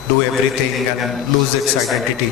do everything and lose its identity.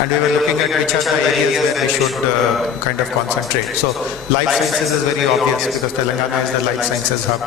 And we were looking at which are the areas where we should kind of concentrate. So life sciences is very obvious because Telangana is the life sciences hub.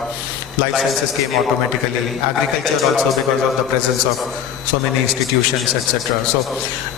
Life sciences came automatically. Agriculture also because of the presence of so many institutions, etc. So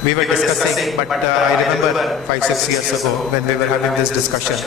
we were discussing, but I remember 5 or 6 years ago when we were having this discussion,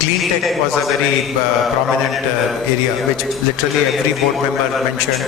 clean tech was a very prominent area which literally every board member mentioned,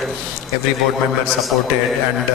every board member supported, and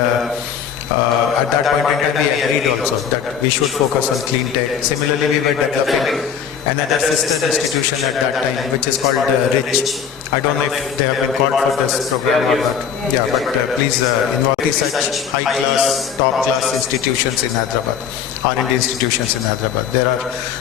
at that point in time we agreed also that we should focus on clean tech. Similarly, we were developing another sister institution at that time which is called RICH. I don't know if they have been called for this program or not. Yeah, but please involve such high-class, top-class institutions in Hyderabad, R&D institutions in Hyderabad. There are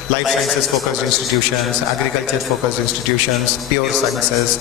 life sciences-focused institutions, agriculture-focused institutions, pure sciences.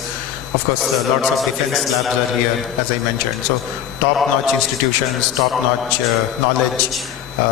Of course, lots of defense labs are here, as I mentioned. So, top-notch institutions, top-notch knowledge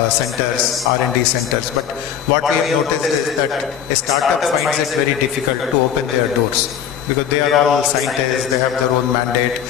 centers, R&D centers. But what we have noticed is that a startup finds it very difficult to open their doors because they are all scientists, they have their own mandate.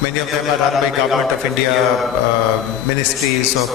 Many of them are run by Government of India ministries, so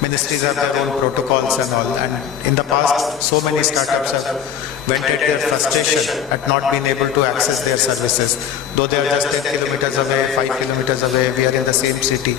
ministries have their own protocols and all. And in the past, so many startups have vented their frustration at not being able to access their services. Though they are just 10 kilometers away, 5 kilometers away, we are in the same city,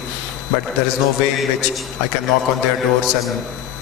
but there is no way in which I can knock on their doors and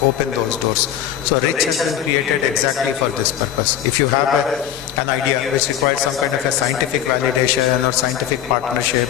open those doors. So RICH has been created exactly for this purpose. If you have an idea which requires some kind of a scientific validation or scientific partnership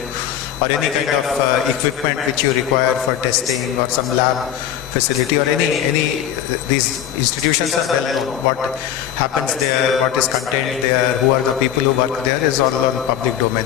or any kind of equipment which you require for testing or some lab facility or any these institutions are well known. What happens there, what is content there, who are the people who work there is all on public domain.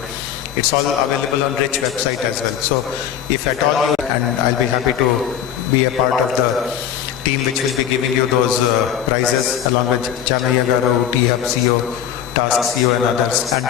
It's all available on RICH website as well. So if at all, and I'll be happy to be a part of the team which will be giving you those prizes along with Chanaya Garu, T-Hub CEO, Task CEO and others. And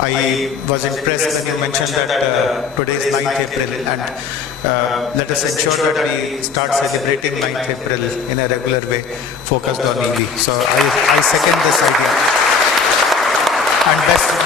I was impressed when you mentioned that today is 9th April and let us ensure that we start celebrating 9th April in a regular way focused on EV. So I second this idea. And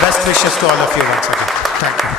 best wishes to all of you once again. Thank you.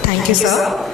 Thank you, sir.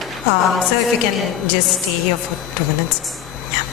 Sir, if you can just stay here for 2 minutes. Yeah.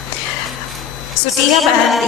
So, T-Hub and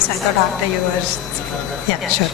so I thought after you were... Yeah, sure.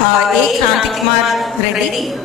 A. Kranti Kumar Reddy.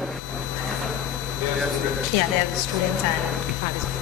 Yeah, they are the students and participants.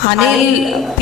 Anil P.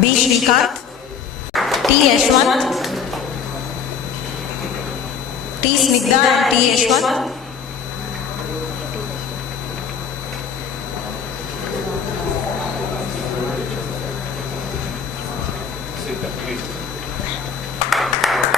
B. Shrikant, T. Yashwant, T. Snigdha and T. Yashwant.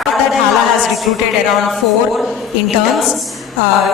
That Hala has recruited around 4 interns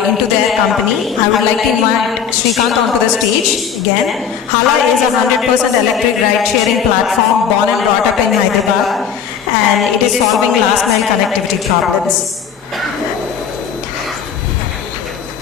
into their company. I would like to invite Shrikant onto the stage again. Hala is a 100% electric ride-sharing platform born and brought up in Hyderabad, and it is solving last-mile connectivity problems.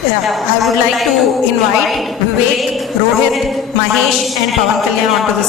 I would like to invite Vivek, Rohit, Mahesh and Pawan Kalyan onto the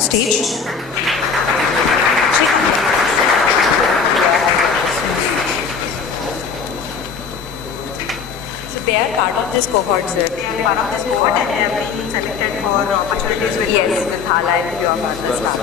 stage. They are part of this cohort, sir. They are part of this cohort and they have been selected for opportunities with Yes, with Hala and your partner staff.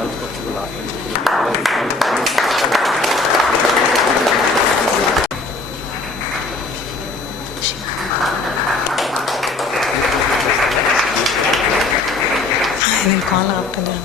I will call after that.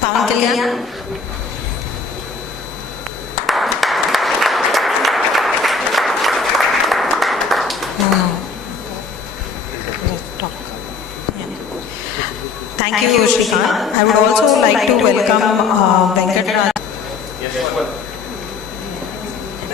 Pawan Kalyan. Thank you, Shrikant. I would also like to welcome Venkat Raj.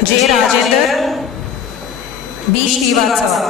J. Rajendra, B. Srivatsava.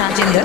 Rajendra.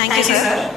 Thank you, sir.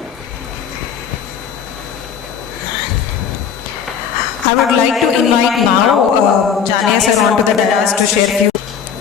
I would like to invite now Jania sir onto the dais to share few.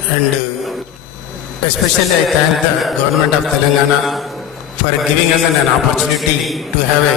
And especially I thank the government of Telangana for giving us an opportunity to have a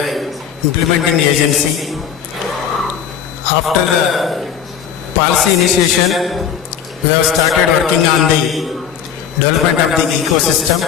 implementing agency. After the policy initiation, we have started working on the development of the ecosystem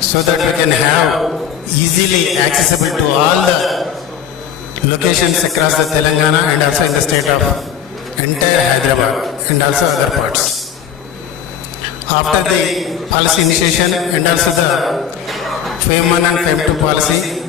so that we can have easily accessible to all the locations across the Telangana and also in the state of entire Hyderabad and also other parts. After the policy initiation and also the FAME 1 and FAME 2 policy,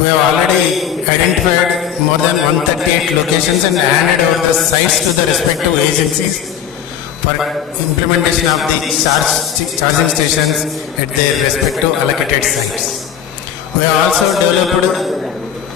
we have already identified more than 138 locations and handed over the sites to the respective agencies for implementation of the charging stations at their respective allocated sites. We have also developed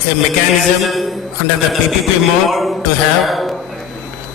a mechanism under the PPP mode to have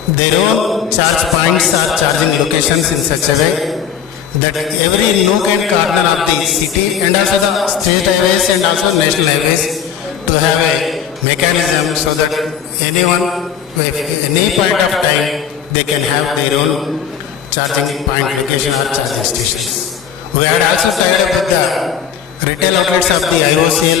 their own charge points or charging locations in such a way that every nook and corner of the city and also the state highways and also national highways to have a mechanism so that anyone at any point of time they can have their own charging point location or charging stations. We had also tied up with the retail outlets of the IOCL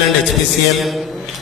and HPCL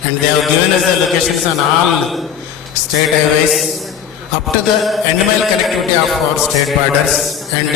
and they have given us the locations on all state highways up to the end mile connectivity of our state borders, and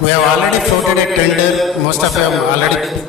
we have already floated a tender. Most of them already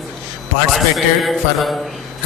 participated for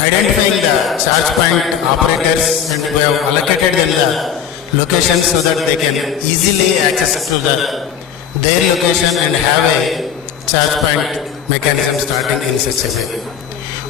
identifying the charge point operators, and we have allocated them the locations so that they can easily access to their location and have a charge point mechanism starting in such a way.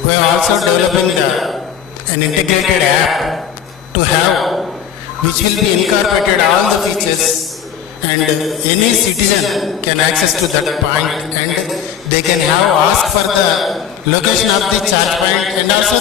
We are also developing an integrated app to have which will be incorporated all the features, and any citizen can access to that point and they can have ask for the location of the charge point, and also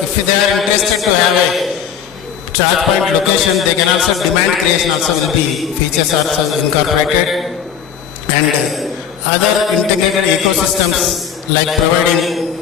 if they are interested to have a charge point location, they can also demand creation also will be features also incorporated, and other integrated ecosystems like providing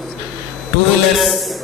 two-wheelers,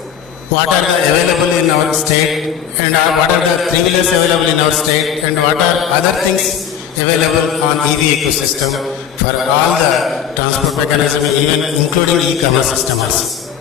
what are available in our state, and what are the three-wheelers available in our state, and what are other things available on EV ecosystem for all the transport mechanism, even including e-commerce system also.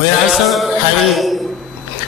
We are also having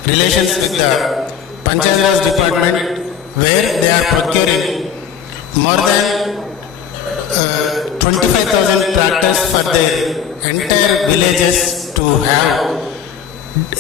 relations with the Panchayat Raj department where they are procuring more than 25,000 tractors for their entire villages to have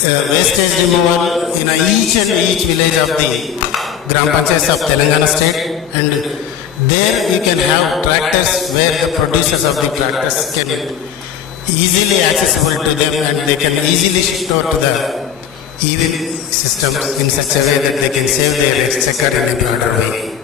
wastage removal in each village of the Gram Panchayats of Telangana state, and there you can have tractors where the producers of the tractors can easily accessible to them and they can easily store to the EV systems in such a way that they can save their exchequer in a broader way.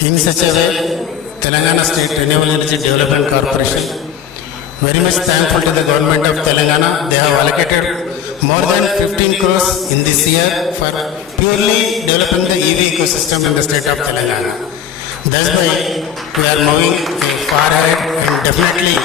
In such a way, Telangana State Renewable Energy Development Corporation very much thankful to the government of Telangana. They have allocated more than 15 crores in this year for purely developing the EV ecosystem in the state of Telangana. That's why we are moving far ahead, and definitely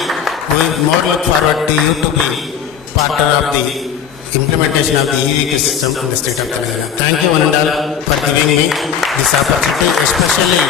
we more look forward to you to be part of the implementation of the EV system in the state of Telangana. Thank you one and all for giving me this opportunity, especially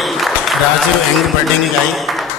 Rajiv, young budding guy.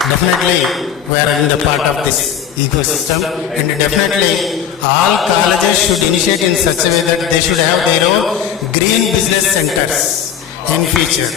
Definitely we are in the part of this ecosystem, and definitely all colleges should initiate in such a way that they should have their own green business centers in future.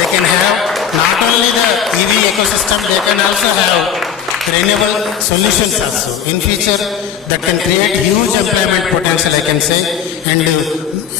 They can have not only the EV ecosystem, they can also have renewable solutions also in future that can create huge employment potential, I can say, and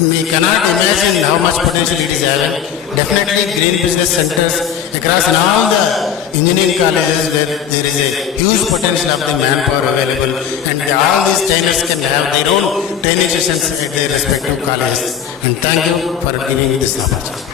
we cannot imagine how much potential it is having. Definitely green business centers across in all the engineering colleges where there is a huge potential of the manpower available, and all these trainers can have their own training sessions at their respective colleges. And thank you for giving me this opportunity.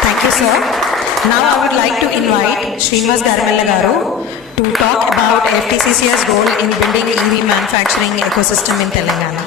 Thank you, sir. Now I would like to invite Srinivas Garamella Garu to talk about FTCCI's role in building EV manufacturing ecosystem in Telangana.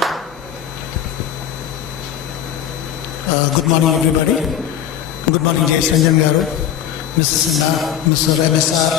Good morning, everybody. Good morning, J. Ranjan Garu, Mrs. Sinha, Mr. MSR,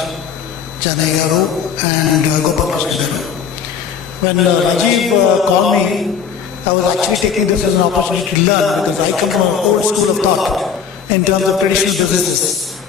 Chanay Garu, and Gopal Krishna Garu. When Rajiv called me, I was actually taking this as an opportunity to learn, because I come from an old school of thought in terms of traditional businesses.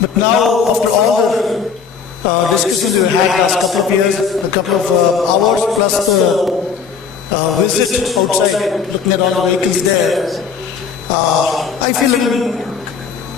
But now, after all the discussions we had last couple of years, a couple of hours, plus the visit outside, looking at all the vehicles there, I feel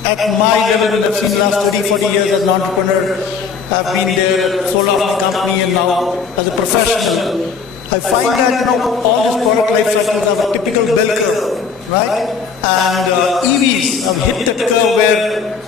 at my level, I've seen the last 30, 40 years as an entrepreneur, I've been there, sold off the company, and now as a professional, I find that all these product life cycles have a typical bell curve, right? And EVs have hit that curve where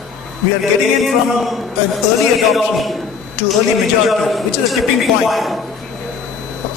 we are getting in from an early adoption to early majority, which is a tipping point.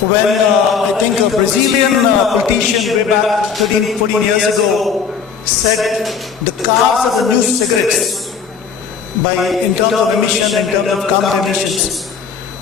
When I think a Brazilian politician way back 13, 14 years ago said the cars are the new cigarettes in terms of emission, in terms of carbon emissions.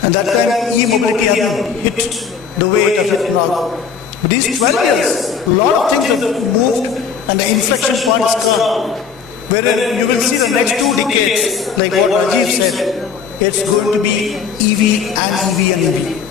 And that time e-mobility hasn't hit the way it has hit now. But these 12 years, a lot of things have moved and the inflection point has come. Wherein you will see the next 2 decades, like what Rajiv said, it's going to be EV and EV and EV.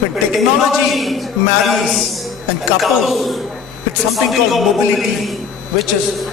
When technology marries and couples with something called mobility, which is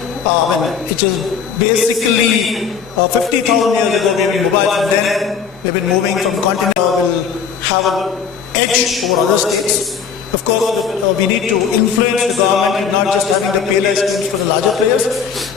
basically 50,000 years ago we were mobile, and then we've been moving from continent, will have an edge over other states. Of course, we need to influence the government, not just having the pay schemes for the larger players.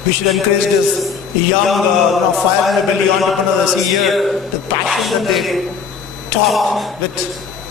We should encourage this young, 500 billion entrepreneurs a year, the passion that they talk with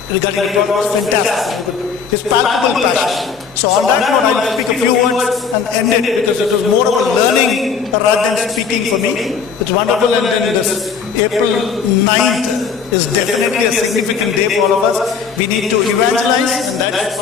regarding the product is fantastic. It's palpable passion. So on that note, I'll speak a few words and end it, because it was more of a learning rather than speaking for me. It's wonderful, and then this April 9th is definitely a significant day for all of us. We need to evangelize, and that's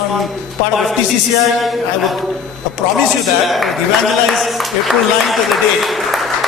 part of FTCCI. I would promise you that, evangelize April 9th as a day.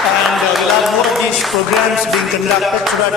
And we'll have more of these programs being conducted so that,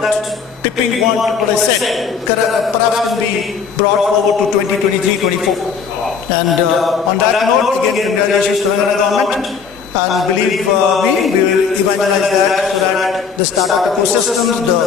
that tipping point, what I said, perhaps can be brought forward to 2023-24. And on that note, again, congratulations to the government. And believe we will evangelize that, so that the startup ecosystems, the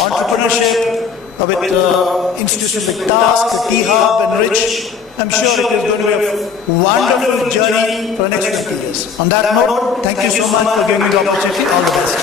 entrepreneurship with institutions like TASK, T-Hub, and Rich, I'm sure it is going to be a wonderful journey for the next 20 years. On that note, thank you so much for giving me the opportunity. All the best.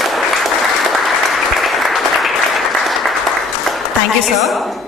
Thank you, sir.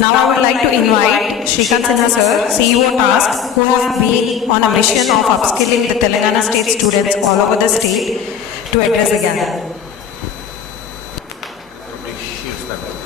Now I would like to invite Shrikant Sinha sir, CEO TASK, who has been on a mission of upskilling the Telangana state students all over the state, to address the gathering.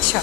Sure.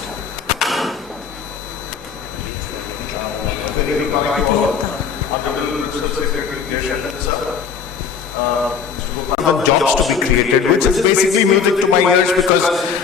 Jobs to be created, which is basically music to my ears, because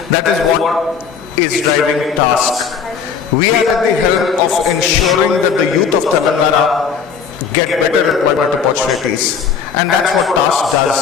that is what is driving TASK. We are at the help of ensuring that the youth of Telangana get better employment opportunities, and that's what TASK does.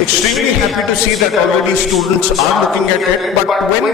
Extremely happy to see that already students are looking at it, but when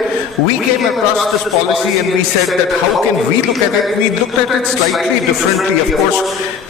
we came across this policy and we said that how can we look at it, we looked at it slightly differently. Of course,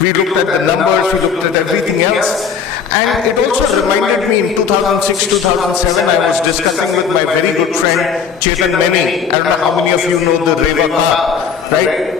we looked at the numbers, we looked at everything else, And it also reminded me in 2006-2007, I was discussing with my very good friend Chetan Meni. I don't know how many of you know the Reva car, right?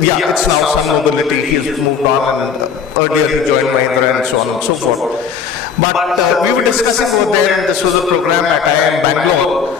Yeah, it's now Sun Mobility. He's moved on, and earlier he joined Mahindra and so on and so forth. But we were discussing over there, and this was a program at IIM Bangalore,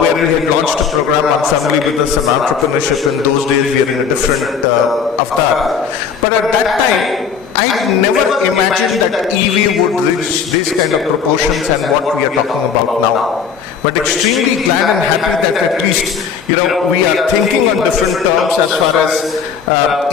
where we had launched a program on family business and entrepreneurship. In those days, we were in a different avatar. But at that time, I never imagined that EV would reach these kind of proportions and what we are talking about now. But extremely glad and happy that at least, we are thinking on different terms as far as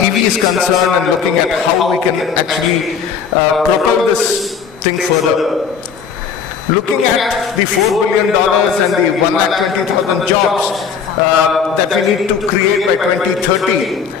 EV is concerned, and looking at how we can actually propel this thing further. Looking at the $4 billion and the 120,000 jobs that we need to create by 2030,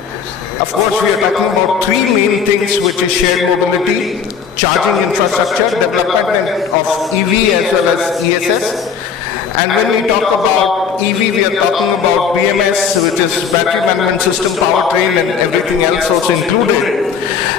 of course we are talking about three main things, which is shared mobility, charging infrastructure, development of EV as well as ESS. And when we talk about EV, we are talking about BMS, which is battery management system, powertrain, and everything else also included.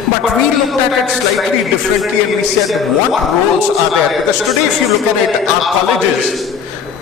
But we looked at it slightly differently, and we said, what roles are there? Because today, if you look at it, our colleges,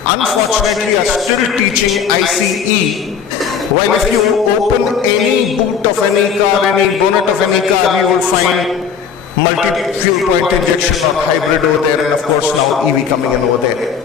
unfortunately, are still teaching ICE, while if you open any boot of any car, any bonnet of any car, you will find multi-fuel point injection or hybrid over there, and of course now EV coming in over there.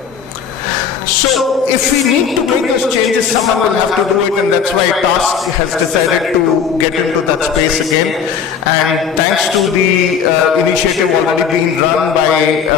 So if we need to make those changes, someone will have to do it, and that's why TASK has decided to get into that space again. And thanks to the initiative already being run by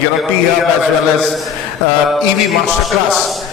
T-Hub as well as EV Masterclass,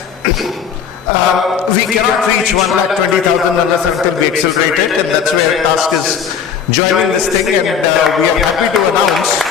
we cannot reach 120,000 until we accelerate it, and that's where TASK is joining this thing, and we are happy to announce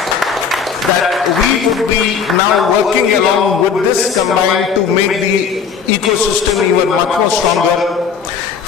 that we would be now working along with this combined to make the ecosystem even much more stronger.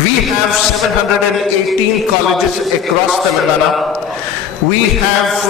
We have 718 colleges across Telangana. We have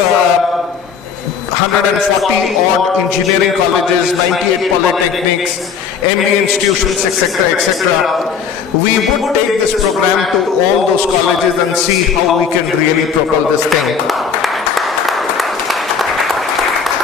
140 odd engineering colleges, 98 polytechnics, MBA institutions, etc., etc. We would take this program to all those colleges and see how we can really propel this thing.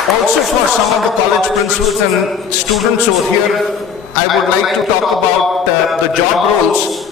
Also, for some of the college principals and students over here, I would like to talk about the job roles.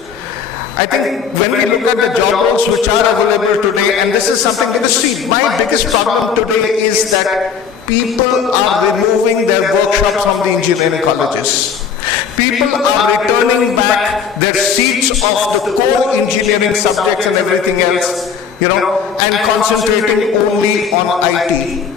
I think when we look at the job roles which are available today, and this is something, because see, my biggest problem today is that people are removing their workshops from the engineering colleges. People are returning back their seats of the core engineering subjects and everything else, and concentrating only on IT.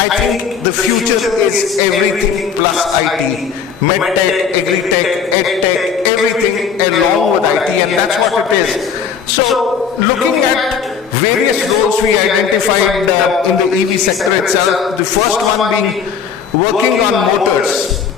I think the future is everything plus IT. MedTech, AgriTech, EdTech, everything along with IT, and that's what it is. So, looking at various roles we identified in the EV sector itself, the first one being working on motors,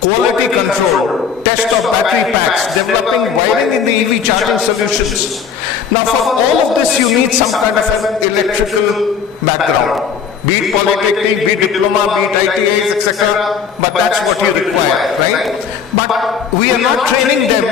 quality control, test of battery packs, developing wiring in the EV charging solutions. Now, for all of this, you need some kind of an electrical background. Be it polytechnic, be it diploma, be it ITIs, etc. But that's what you require, right? But we are not training them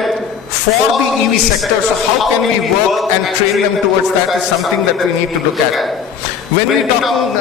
for the EV sector, so how can we work and train them towards that is something that we need to look at. When we're talking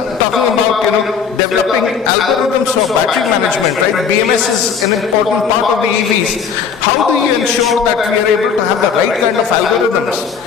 about developing algorithms for battery management, right? BMS is an important part of the EVs. How do you ensure that we are able to have the right kind of algorithms?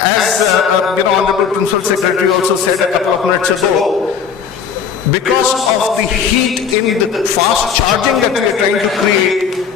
As Honorable Principal Secretary also said a couple of minutes ago, because of the heat in the fast charging that we are trying to create,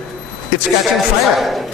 it's catching fire.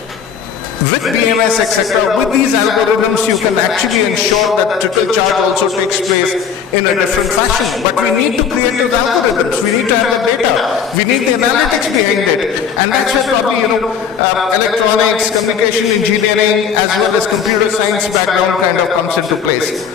With BMS, etc., with these algorithms, you can actually ensure that trickle charge also takes place in a different fashion. But we need to create those algorithms. We need to have the data. We need the analytics behind it. And that's where probably, electronics, communication engineering, as well as computer science background kind of comes into place.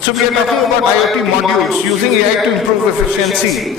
So we are talking about IoT modules, using AI to improve efficiency.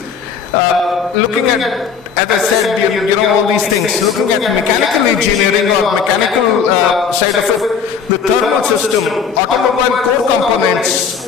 Looking at, as I said, all these things, looking at mechanical engineering or mechanical side of it, the thermal system, automobile core components,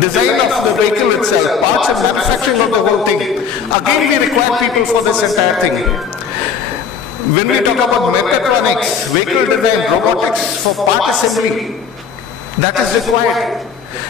design of the vehicle itself, parts and manufacturing of the whole thing. Again, we require people for this entire thing. When we talk about mechatronics, vehicle design, robotics for part assembly, that is required.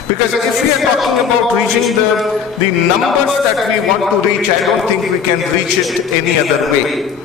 Because if we are talking about reaching the numbers that we want to reach, I don't think we can reach it any other way.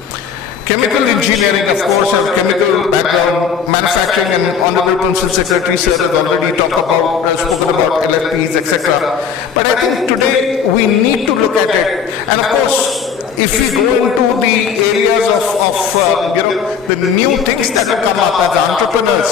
Chemical engineering, of course, have chemical background, manufacturing, and Honorable Principal Secretary Sir has already spoken about LFPs, etc. But I think today we need to look at it. And of course, if we go into the areas of the new things that will come up as entrepreneurs,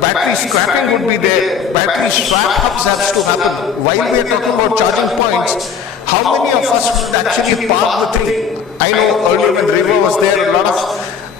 battery scrapping would be there. Battery swap hubs has to happen. While we are talking about charging points, how many of us would actually park the thing? I know earlier when River was there, a lot of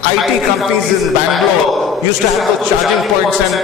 IT companies in Bangalore used to have those charging points, and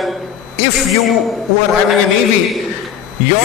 if you were having an EV, your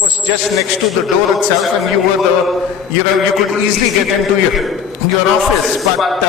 was just next to the door itself, and you were you could easily get into your office. But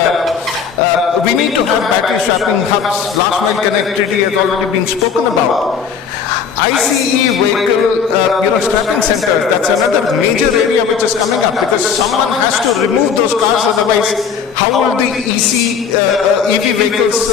we need to have battery swapping hubs. Last mile connectivity has already been spoken about. ICE vehicle, scrapping centers, that's another major area which is coming up, because someone has to remove those cars, otherwise how will the EV vehicles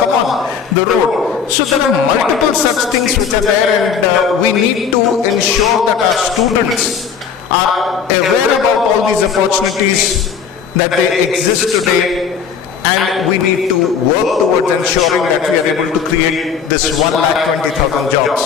come on the road? So there are multiple such things which are there, and we need to ensure that our students are aware about all these opportunities that they exist today, and we need to work towards ensuring that we are able to create this 1,20,000 jobs.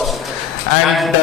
And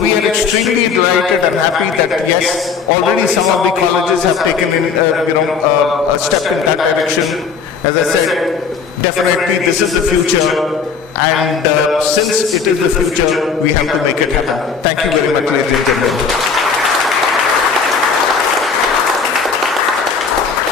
we are extremely delighted and happy that yes, already some of the colleges have taken a step in that direction. As I said, definitely this is the future, and since it is the future, we have to make it happen. Thank you very much, ladies and gentlemen.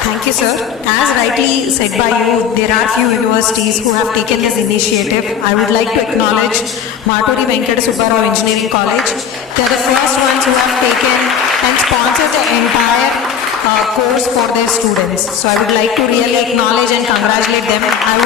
Thank you, sir. As rightly said by you, there are few universities who have taken this initiative. I would like to acknowledge Maturi Venkata Subbarao Engineering College. They are the first ones who have taken and sponsored the entire course for their students. So I would like to really acknowledge and congratulate them. I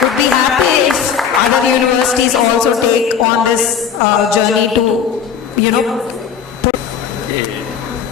would be happy if other universities also take on this journey to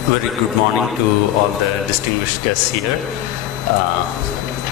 Very good morning to all the distinguished guests here.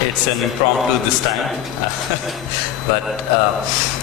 It's an impromptu this time, but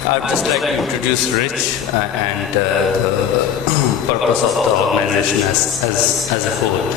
I'd just like to introduce Rich and the purpose of the organization as a whole.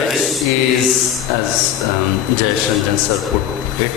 Rich is, as Jayesh Ranjan sir put it,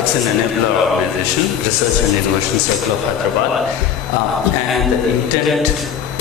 it's an enabler organization, Research and Innovation Circle of Hyderabad, and the intent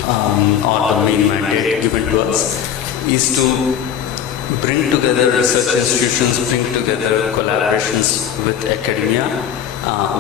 or the main mandate given to us is to bring together research institutions, bring together collaborations with academia,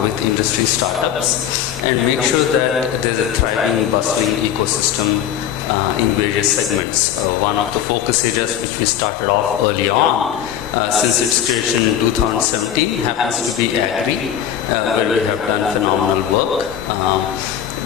with industry startups, and make sure that there's a thriving, bustling ecosystem in various segments. One of the focus areas which we started off early on, since its creation in 2017, happens to be agri, where we have done phenomenal work.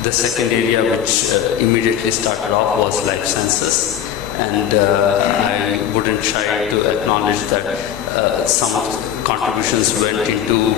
The second area which immediately started off was life sciences, and I wouldn't shy to acknowledge that some of the contributions went into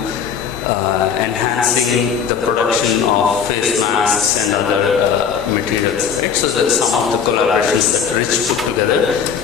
enhancing the production of face masks and other materials. Right? So that some of the collaborations that Rich put together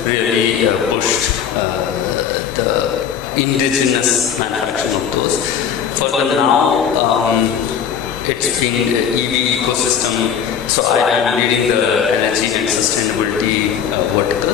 really pushed the indigenous manufacturing of those. Further now, it's been EV ecosystem, so I am leading the energy and sustainability vertical,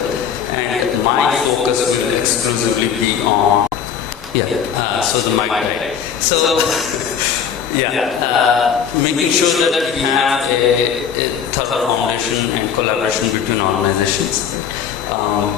and my focus will exclusively be on, so the mic guy. So, making sure that we have a thorough foundation and collaboration between organizations.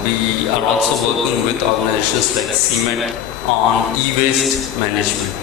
We are also working with organizations like CMET on e-waste management.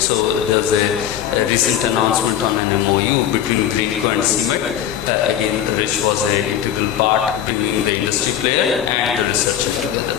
So there's a recent announcement on an MOU between Greenco and CMET. Again, Rich was an integral part, bringing the industry player and the researcher together.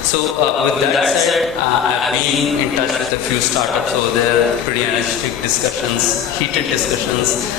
So with that said, I've been in touch with a few startups over there, pretty energetic discussions, heated discussions,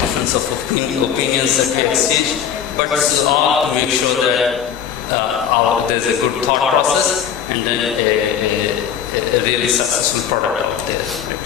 difference of opinions that we exchange, but this is all to make sure that there's a good thought process and then a really successful product out there. Right?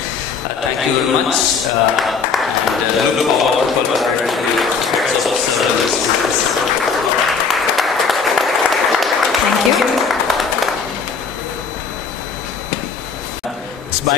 Thank you very much, and look forward to collaborating with several institutions. Thank you.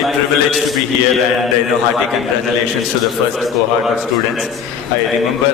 my privilege to be here, and hearty congratulations to the first cohort of students. I remember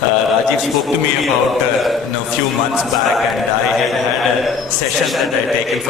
Rajiv spoke to me about few months back, and I had a session that I had taken for